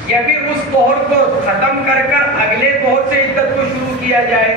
یا پھر اس طہر کو ختم کر کر اگلے طہر سے عدت کو شروع کیا جائے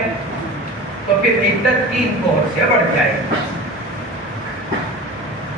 تو پھر عدت 3 طہر سے بڑھ جائے گی۔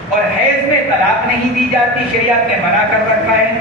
اور حیض میں طلاق نہیں دی جاتی، شریعت نے منع کر رکھا ہے،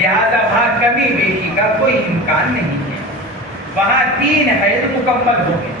لہذا وہاں کمی بیشی کا کوئی امکان نہیں ہے، وہاں 3 حیض مکمل ہو گئے۔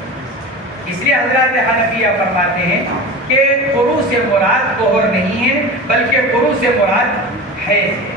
اس لیے حضرات حنفیہ فرماتے ہیں کہ فروع سے مراد طہر نہیں ہے بلکہ فروع سے مراد حیض ہے۔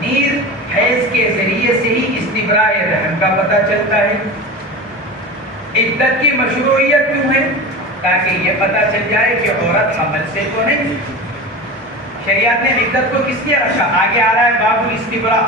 نیز حیض کے ذریعے سے ہی استبراء رحم کا پتہ چلتا ہے۔ عدت کی مشروعیت کیوں ہے؟ تاکہ یہ پتہ چل جائے کہ عورت حمل سے تو نہیں۔ شریعت نے عدت کو کس لیے رکھا؟ آگے آ رہا ہے باب الاستبراء،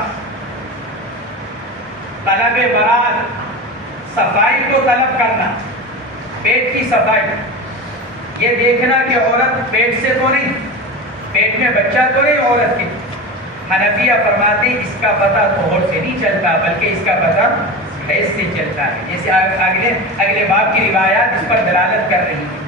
طلب برات، صفائی کو طلب کرنا، پیٹ کی صفائی، یہ دیکھنا کہ عورت پیٹ سے تو نہیں، پیٹ میں بچہ تو نہیں عورت کے۔ حنفیہ فرماتے ہیں اس کا پتہ طہر سے نہیں چلتا بلکہ اس کا پتہ حیض سے چلتا ہے، جیسے اگلے باب کی روایات اس پر دلالت کر رہی ہیں۔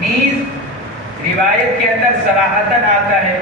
نیز روایت کے اندر صراحتاً آتا ہے،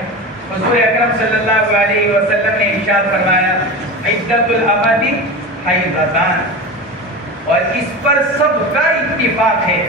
حضور اکرم صلی اللہ علیہ وسلم نے ارشاد فرمایا عدت الامۃ حیضتان، اور اس پر سب کا اتفاق ہے،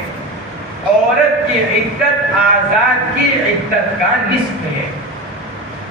عورت کی عدت آزاد کی عدت کا نصف ہے۔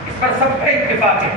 اس پر سب کا اتفاق ہے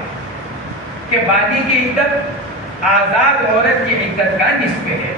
کہ باندھی کی عدت آزاد عورت کی عدت کا نصف ہے،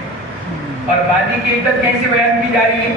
اور باندھی کی عدت کیسے بیان کی جا رہی ہے؟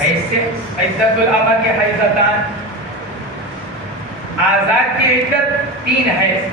حیض سے۔ عدت الامۃ حیضتان، آزاد کی عدت 3 حیض،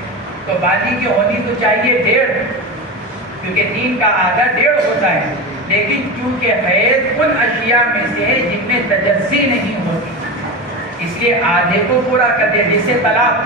تو باندھی کی ہونی تو چاہیے 1.5، کیونکہ 3 کا آدھا 1.5 ہوتا ہے، لیکن چونکہ حیض ان اشیاء میں سے ہے جن میں تجزی نہیں ہوتی، اس لیے آدھے کو پورا کر دے۔ جیسے طلاق،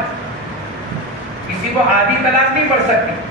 کسی کو آدھی طلاق نہیں پڑ سکتی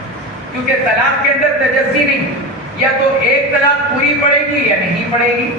کیونکہ طلاق کے اندر تجزی نہیں، یا تو ایک طلاق پوری پڑے گی یا نہیں پڑے گی۔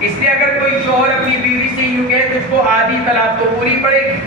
اس لیے اگر کوئی شوہر اپنی بیوی سے یوں کہے تجھ کو آدھی طلاق تو پوری پڑے گی،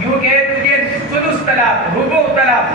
یوں کہے تجھے ثلث طلاق، ربع طلاق،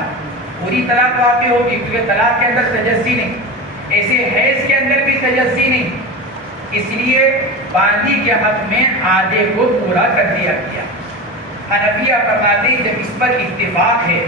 پوری طلاق واقع ہوگی کیونکہ طلاق کے اندر تجزی نہیں۔ ایسے حیض کے اندر بھی تجزی نہیں، اس لیے باندھی کے حق میں آدھے کو پورا کر دیا گیا۔ حنفیہ فرماتے ہیں جب اس پر اتفاق ہے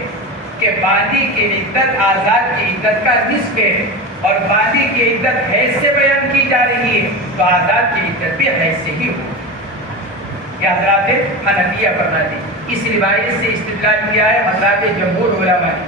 کہ باندھی کی عدت آزاد کی عدت کا نصف ہے اور باندھی کی عدت حیض سے بیان کی جا رہی ہے تو آزاد کی عدت بھی حیض سے ہی ہوگی۔ یہ حضرات حنفیہ فرماتے ہیں۔ اس روایت سے استدلال کیا ہے حضرات جمہور علماء نے،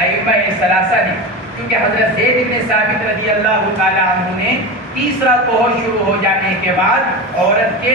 ائمہ ثلاثہ نے، کیونکہ حضرت زید بن ثابت رضی اللہ تعالی عنہ نے تیسرا طہر شروع ہو جانے کے بعد عورت کے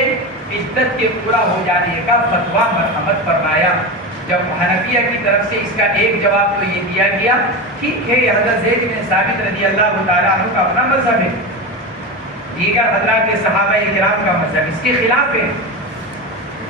عدت کے پورا ہو جانے کا فتویٰ مرحمت فرمایا۔ جب حنفیہ کی طرف سے اس کا ایک جواب تو یہ دیا گیا، ٹھیک ہے یہ حضرت زید بن ثابت رضی اللہ تعالی عنہ کا اپنا مذہب ہے، دیگر حضرات صحابہ کرام کا مذہب اس کے خلاف ہے۔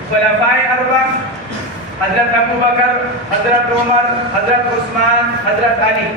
خلفائے اربعہ حضرت ابو بکر، حضرت عمر، حضرت عثمان، حضرت علی،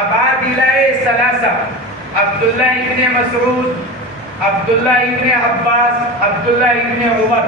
عبادلہ ثلاثہ، عبداللہ ابن مسعود، عبداللہ ابن عباس، عبداللہ ابن عمر،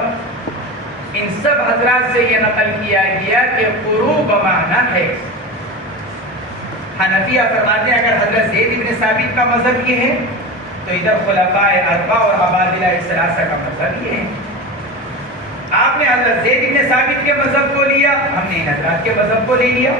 ان سب حضرات سے یہ نقل کیا گیا کہ قروء بمعنی ہے۔ حنفیہ فرماتے ہیں اگر حضرت زید ابن ثابت کا مذہب یہ ہے تو ادھر خلفاء اربعہ اور عبادلہ ثلاثہ کا مذہب یہ ہے۔ آپ نے حضرت زید ابن ثابت کے مذہب کو لیا، ہم نے ان حضرات کے مذہب کو لے لیا۔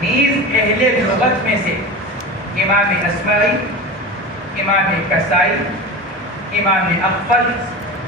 نیز اہل لغت میں سے امام اسمعی، امام کسائی، امام اقفل،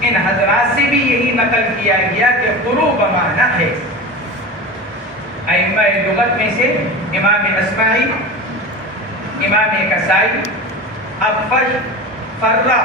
ان حضرات سے بھی یہی نقل کیا گیا کہ قروء بمعنی ہے۔ ائمہ لغت میں سے امام اسمعی، امام کسائی، اقفل، فرہ،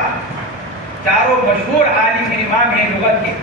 چاروں مشہور عالم امام ہیں لغت کے،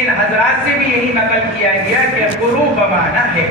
ان حضرات سے بھی یہی نقل کیا گیا کہ قروء بمعنی ہے۔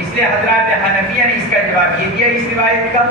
اس لیے حضرات حنفیہ نے اس کا جواب یہ دیا اس روایت کا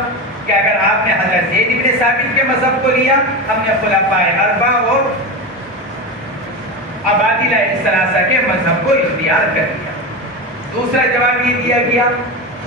کہ اگر آپ نے حضرت زید ابن ثابت کے مذہب کو لیا، ہم نے خلفاء اربعہ اور عبادلہ ثلاثہ کے مذہب کو اختیار کر لیا۔ دوسرا جواب یہ دیا گیا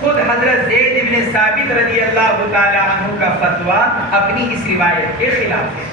خود حضرت زید ابن ثابت رضی اللہ تعالی عنہ کا فتویٰ اپنی اس روایت کے خلاف ہے۔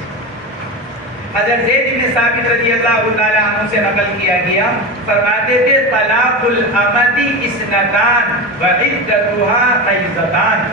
حضرت زید ابن ثابت رضی اللہ تعالی عنہ سے نقل کیا گیا، فرماتے تھے طلاق الامۃ اثنتان وعدتها حیضتان۔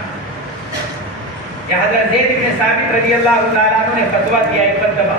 یہ حضرت زید ابن ثابت رضی اللہ تعالی عنہ نے فتویٰ دیا ایک مرتبہ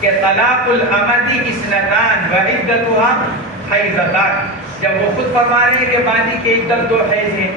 کہ طلاق الامۃ اثنتان وعدتها حیضتان، جب وہ خود فرما رہے ہیں کہ باندی کے عدت 2 حیض ہیں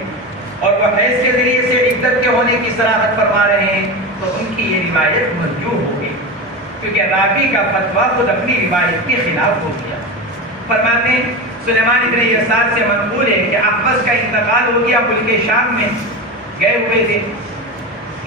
اور وہ حیض کے ذریعے سے عدت کے ہونے کی صراحت فرما رہے ہیں، تو ان کی یہ روایت مرجوح ہو گئی کیونکہ راوی کا فتویٰ خود اپنی روایت کے خلاف ہو گیا۔ فرماتے ہیں سلیمان ابن یسار سے منقول ہے کہ احوص کا انتقال ہو گیا، ملک شام میں گئے ہوئے تھے۔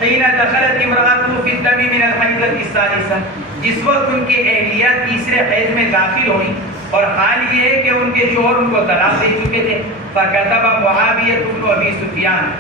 حین دخلت امرأته فی الدم من الحیضۃ الثالثہ، جس وقت ان کی اہلیہ تیسرے حیض میں داخل ہوئی اور حال یہ ہے کہ ان کے شوہر ان کو طلاق دے چکے تھے، فکتب معاویہ بن ابی سفیان،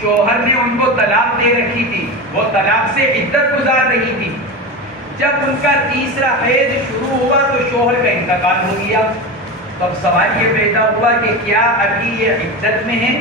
شوہر نے ان کو طلاق دے رکھی تھی، وہ طلاق سے عدت گزار رہی تھی۔ جب ان کا تیسرا حیض شروع ہوا تو شوہر کا انتقال ہو گیا، تو اب سوال یہ پیدا ہوا کہ کیا ابھی یہ عدت میں ہے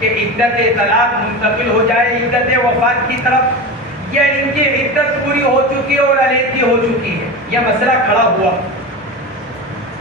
کہ عدت طلاق منتقل ہو جائے عدت وفات کی طرف، یا ان کی عدت پوری ہو چکی ہے اور علیحدگی ہو چکی ہے؟ یہ مسئلہ کھڑا ہوا۔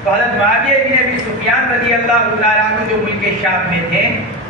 تو حضرت معاویہ بن ابی سفیان رضی اللہ تعالیٰ عنہ جو ملک شام میں تھے،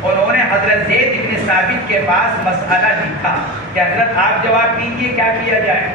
انہوں نے حضرت زید بن ثابت کے پاس مسئلہ لکھا کہ حضرت آپ جواب دیجیے کیا کیا جائے۔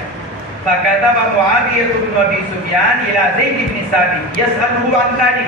فَكَتَبَ مُعَاوِيَةُ بْنُ أَبِي سُفْيَانَ إِلَى زَيْدِ بْنِ ثَابِتٍ يَسْأَلُهُ عَنْ ذَلِكَ،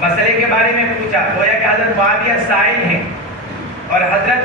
مسئلے کے بارے میں پوچھا، گویا کہ حضرت معاویہ سائل ہیں اور حضرت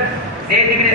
زید بن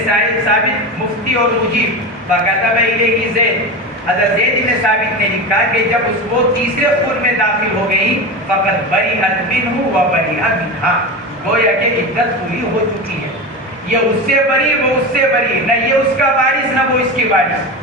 ثابت مفتی اور مجیب۔ فَكَتَبَ إِلَيْهِ زَيْدٌ، حضرت زید بن ثابت نے لکھا کہ جب اس وہ تیسرے خون میں داخل ہو گئی، فَقَدْ بَرِئَتْ مِنْهُ وَبَرِئَ مِنْهَا، گویا کہ عدت پوری ہو چکی ہے، یہ اس سے بری وہ اس سے بری، نہ یہ اس کا وارث نہ وہ اس کی وارث،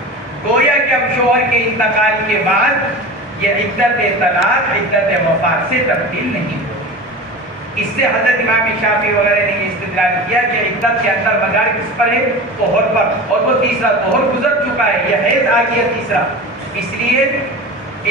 گویا کہ اب شوہر کے انتقال کے بعد یہ عدت طلاق عدت وفات سے تبدیل نہیں ہوگی۔ اس سے حضرت امام شافعی وغیرہ نے یہ استدلال کیا کہ عدت کے اندر مدار کس پر ہے؟ طہر پر، اور وہ تیسرا طہر گزر چکا ہے، یہ حیض آ گیا تیسرا، اس لیے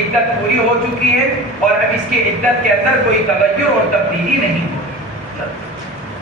عدت پوری ہو چکی ہے اور اب اس کی عدت کے اندر کوئی تغیر اور تبدیلی نہیں ہوگی۔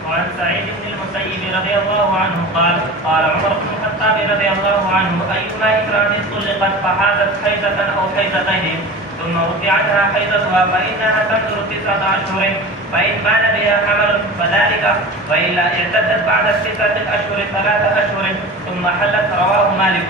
وعن سعيد بن المسيب رضي الله عنه قال قال عمر بن الخطاب رضي الله عنه أيما امرأة طلقت فحاضت حيضة أو حيضتين ثم وضعتها حيضتها فإنها تنظر 9 أشهر، فإن بان بها حمل فذلك، وإلا اعتدت بعد 9 أشهر 3 أشهر ثم حلت۔ رواه مالك۔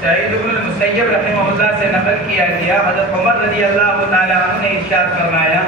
سعید بن المسیب رحمہ اللہ سے نقل کیا گیا، حضرت عمر رضی اللہ تعالی عنہ نے ارشاد فرمایا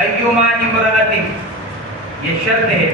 ایما امرأۃ، یہ شرط ہے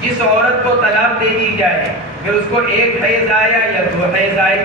جس عورت کو طلاق دے دی جائے پھر اس کو 1 حیض آیا یا 2 حیض آئی،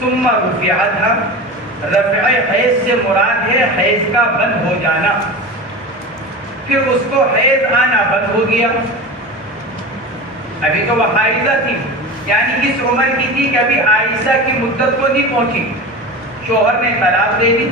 ثم رفعتها، رفع حیض سے مراد ہے حیض کا بند ہو جانا، پھر اس کو حیض آنا بند ہو گیا، ابھی تو وہ حائضہ تھی، یعنی اس عمر کی تھی کہ ابھی عائشہ کی مدت کو نہیں پہنچی، شوہر نے طلاق دے دی،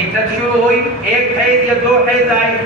عدت شروع ہوئی، 1 حیض یا 2 حیض آئی،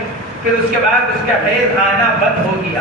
پھر اس کے بعد اس کا حیض آنا بند ہو گیا،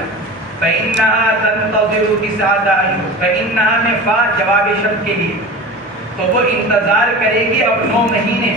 فَإِنَّهَا تَنْتَظِرُ 9 أشهر، فَإِنَّهَا میں فا جواب شرط کے لیے، تو وہ انتظار کرے گی اب 9 مہینے.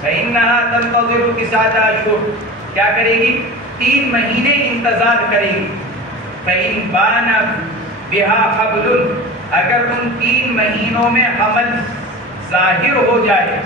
فإنها تنتظر 9 أشهر. کیا کرے گی؟ 3 مہینے انتظار کرے گی. فإن بان بها حبل. اگر ان 3 مہینوں میں حمل ظاہر ہو جائے،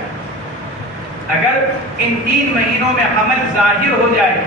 اگر ان 3 مہینوں میں حمل ظاہر ہو جائے،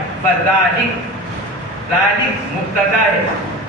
ذالک مبتدا ہے،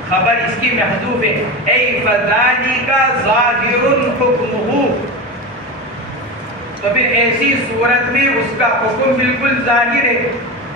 خبر اس کی محذوف ہے. اے فذالک ظاہر حکمہ. تو پھر ایسی صورت میں اس کا حکم بالکل ظاہر ہے.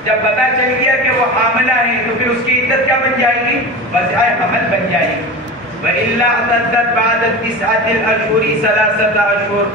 جب پتہ چل گیا کہ وہ حاملہ ہے تو پھر اس کی عدت کیا بن جائے گی؟ وضع حمل بن جائے گی. وَإِلَّا اعْتَدَّتْ بَعْدَ 9 الْأَشْهُرِ 3 أَشْهُرَ.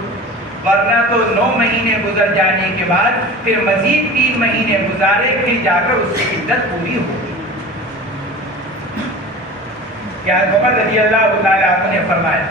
ورنہ تو 9 مہینے گزر جانے کے بعد پھر مزید 3 مہینے گزارے پھر جا کر اس کی عدت پوری ہوگی. کیا عمر رضی اللہ تعالیٰ عنہ نے فرمایا،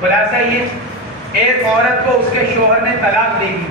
خلاصہ یہ، ایک عورت کو اس کے شوہر نے طلاق دے دی،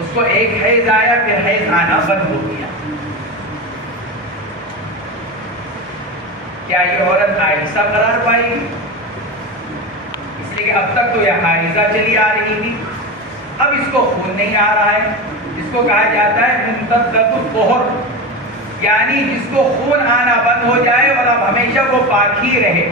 اس کو ایک حیض آیا پھر حیض آنا بند ہو گیا. کیا یہ عورت عائشہ قرار پائے گی؟ اس لیے کہ اب تک تو یہ حائضہ چلی آ رہی تھی، اب اس کو خون نہیں آ رہا ہے. اس کو کہا جاتا ہے ممتدۃ الطہر، یعنی جس کو خون آنا بند ہو جائے اور اب ہمیشہ وہ پاک ہی رہے.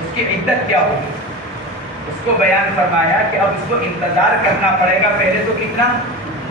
اس کی عدت کیا ہوگی؟ اس کو بیان فرمایا کہ اب اس کو انتظار کرنا پڑے گا پہلے تو کتنا؟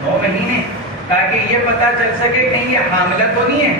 9 مہینے، تاکہ یہ پتہ چل سکے کہ نہیں یہ حاملہ تو نہیں ہے.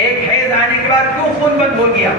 ایک حیض آنے کے بعد کیوں خون بند ہو گیا؟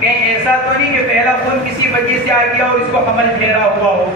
کہیں ایسا تو نہیں کہ پہلا خون کسی وجہ سے آ گیا اور اس کو حمل ٹھہرا ہوا ہو.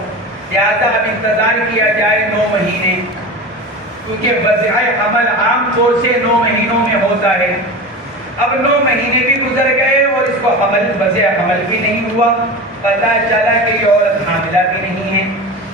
لہٰذا اب انتظار کیا جائے 9 مہینے، کیونکہ وضع حمل عام طور سے 9 مہینوں میں ہوتا ہے. اب 9 مہینے بھی گزر گئے اور اس کو وضع حمل بھی نہیں ہوا. پتہ چلا کہ یہ عورت حاملہ بھی نہیں ہے.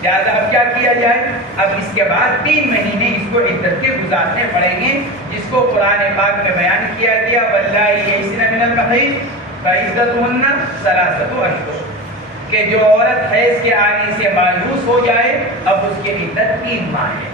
لہٰذا اب کیا کیا جائے؟ اب اس کے بعد 3 مہینے اس کو عدت کے گزارنے پڑیں گے، جس کو قرآن پاک میں بیان کیا گیا واللائے یئسن من المحیض فعدتہن 3 أشہر، کہ جو عورت حیض کے آنے سے مایوس ہو جائے اب اس کی عدت 3 ماہ ہے.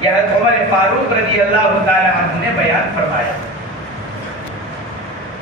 یہ حضرت عمر فاروق رضی اللہ تعالی عنہ نے بیان فرمایا.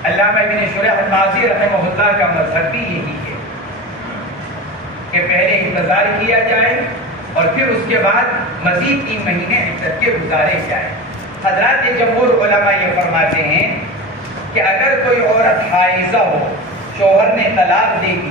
علامہ ابن شریح الناظری رحمہ اللہ کا مذہب بھی یہی ہے کہ پہلے انتظار کیا جائے اور پھر اس کے بعد مزید 3 مہینے عدت کے گزارے جائے. حضرات جمہور علماء یہ فرماتے ہیں کہ اگر کوئی عورت حائضہ ہو، شوہر نے طلاق دے دی،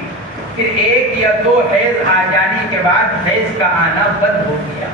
پھر 1 یا 2 حیض آ جانے کے بعد حیض کا آنا بند ہو گیا.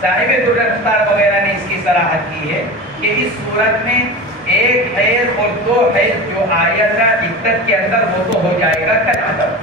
صاحب درر اختار وغیرہ نے اس کی صراحت کی ہے کہ اس صورت میں 1 حیض اور 2 حیض جو آیا تھا عدت کے اندر وہ تو ہو جائے گا کل عدم.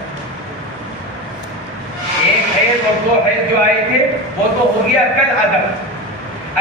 1 حیض اور 2 حیض جو آئے تھے وہ تو ہو گیا کل عدم.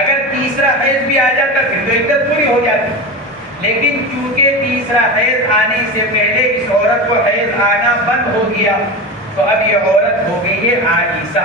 اگر تیسرا حیض بھی آ جاتا پھر تو عدت پوری ہو جاتی. لیکن چونکہ تیسرا حیض آنے سے پہلے اس عورت کو حیض آنا بند ہو گیا تو اب یہ عورت ہو گئی ہے عائشہ.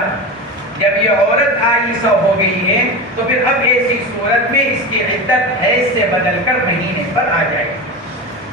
جب یہ عورت عائشہ ہو گئی ہے تو پھر اب ایسی صورت میں اس کی عدت حیض سے بدل کر مہینے پر آ جائے گی.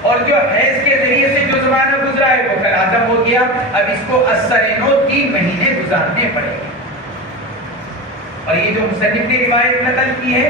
اور جو حیض کے ذریعے سے جو زمانہ گزرا ہے وہ کل عدم ہو گیا. اب اس کو اثر-نو 3 مہینے گزارنے پڑے گے. اور یہ جو مصنف نے روایت نقل کی ہے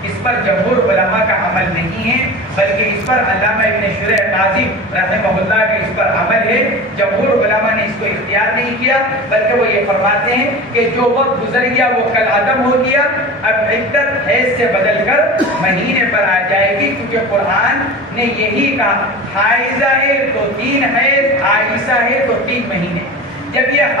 اس پر جمہور علماء کا عمل نہیں ہے، بلکہ اس پر علامہ ابن شریح الناظری رحمہ اللہ کا اس پر عمل ہے. جمہور علماء نے اس کو اختیار نہیں کیا، بلکہ وہ یہ فرماتے ہیں کہ جو وقت گزر گیا وہ کل عدم ہو گیا. اب عدت حیض سے بدل کر مہینے پر آ جائے گی، کیونکہ قرآن نے یہی کہا حائضہ ہے تو 3 حیض، عائشہ ہے تو 3 مہینے. جب یہ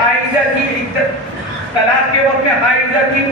حائضہ تھی، عدت طلاق کے وقت میں حائضہ تھی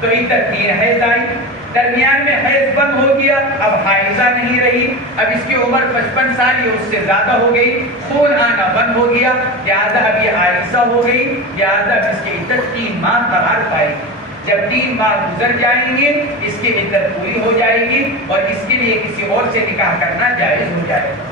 تو عدت 3 حیض آئی. درمیان میں حیض بند ہو گیا، اب حائضہ نہیں رہی. اب اس کی عمر 55 سال یا اس سے زیادہ ہو گئی، خون آنا بند ہو گیا، لہٰذا اب یہ عائشہ ہو گئی. لہٰذا اب اس کی عدت 3 ماہ قرار پائے گی. جب 3 ماہ گزر جائیں گے اس کی عدت پوری ہو جائے گی اور اس کے لیے کسی اور سے نکاح کرنا جائز ہو جائے گا.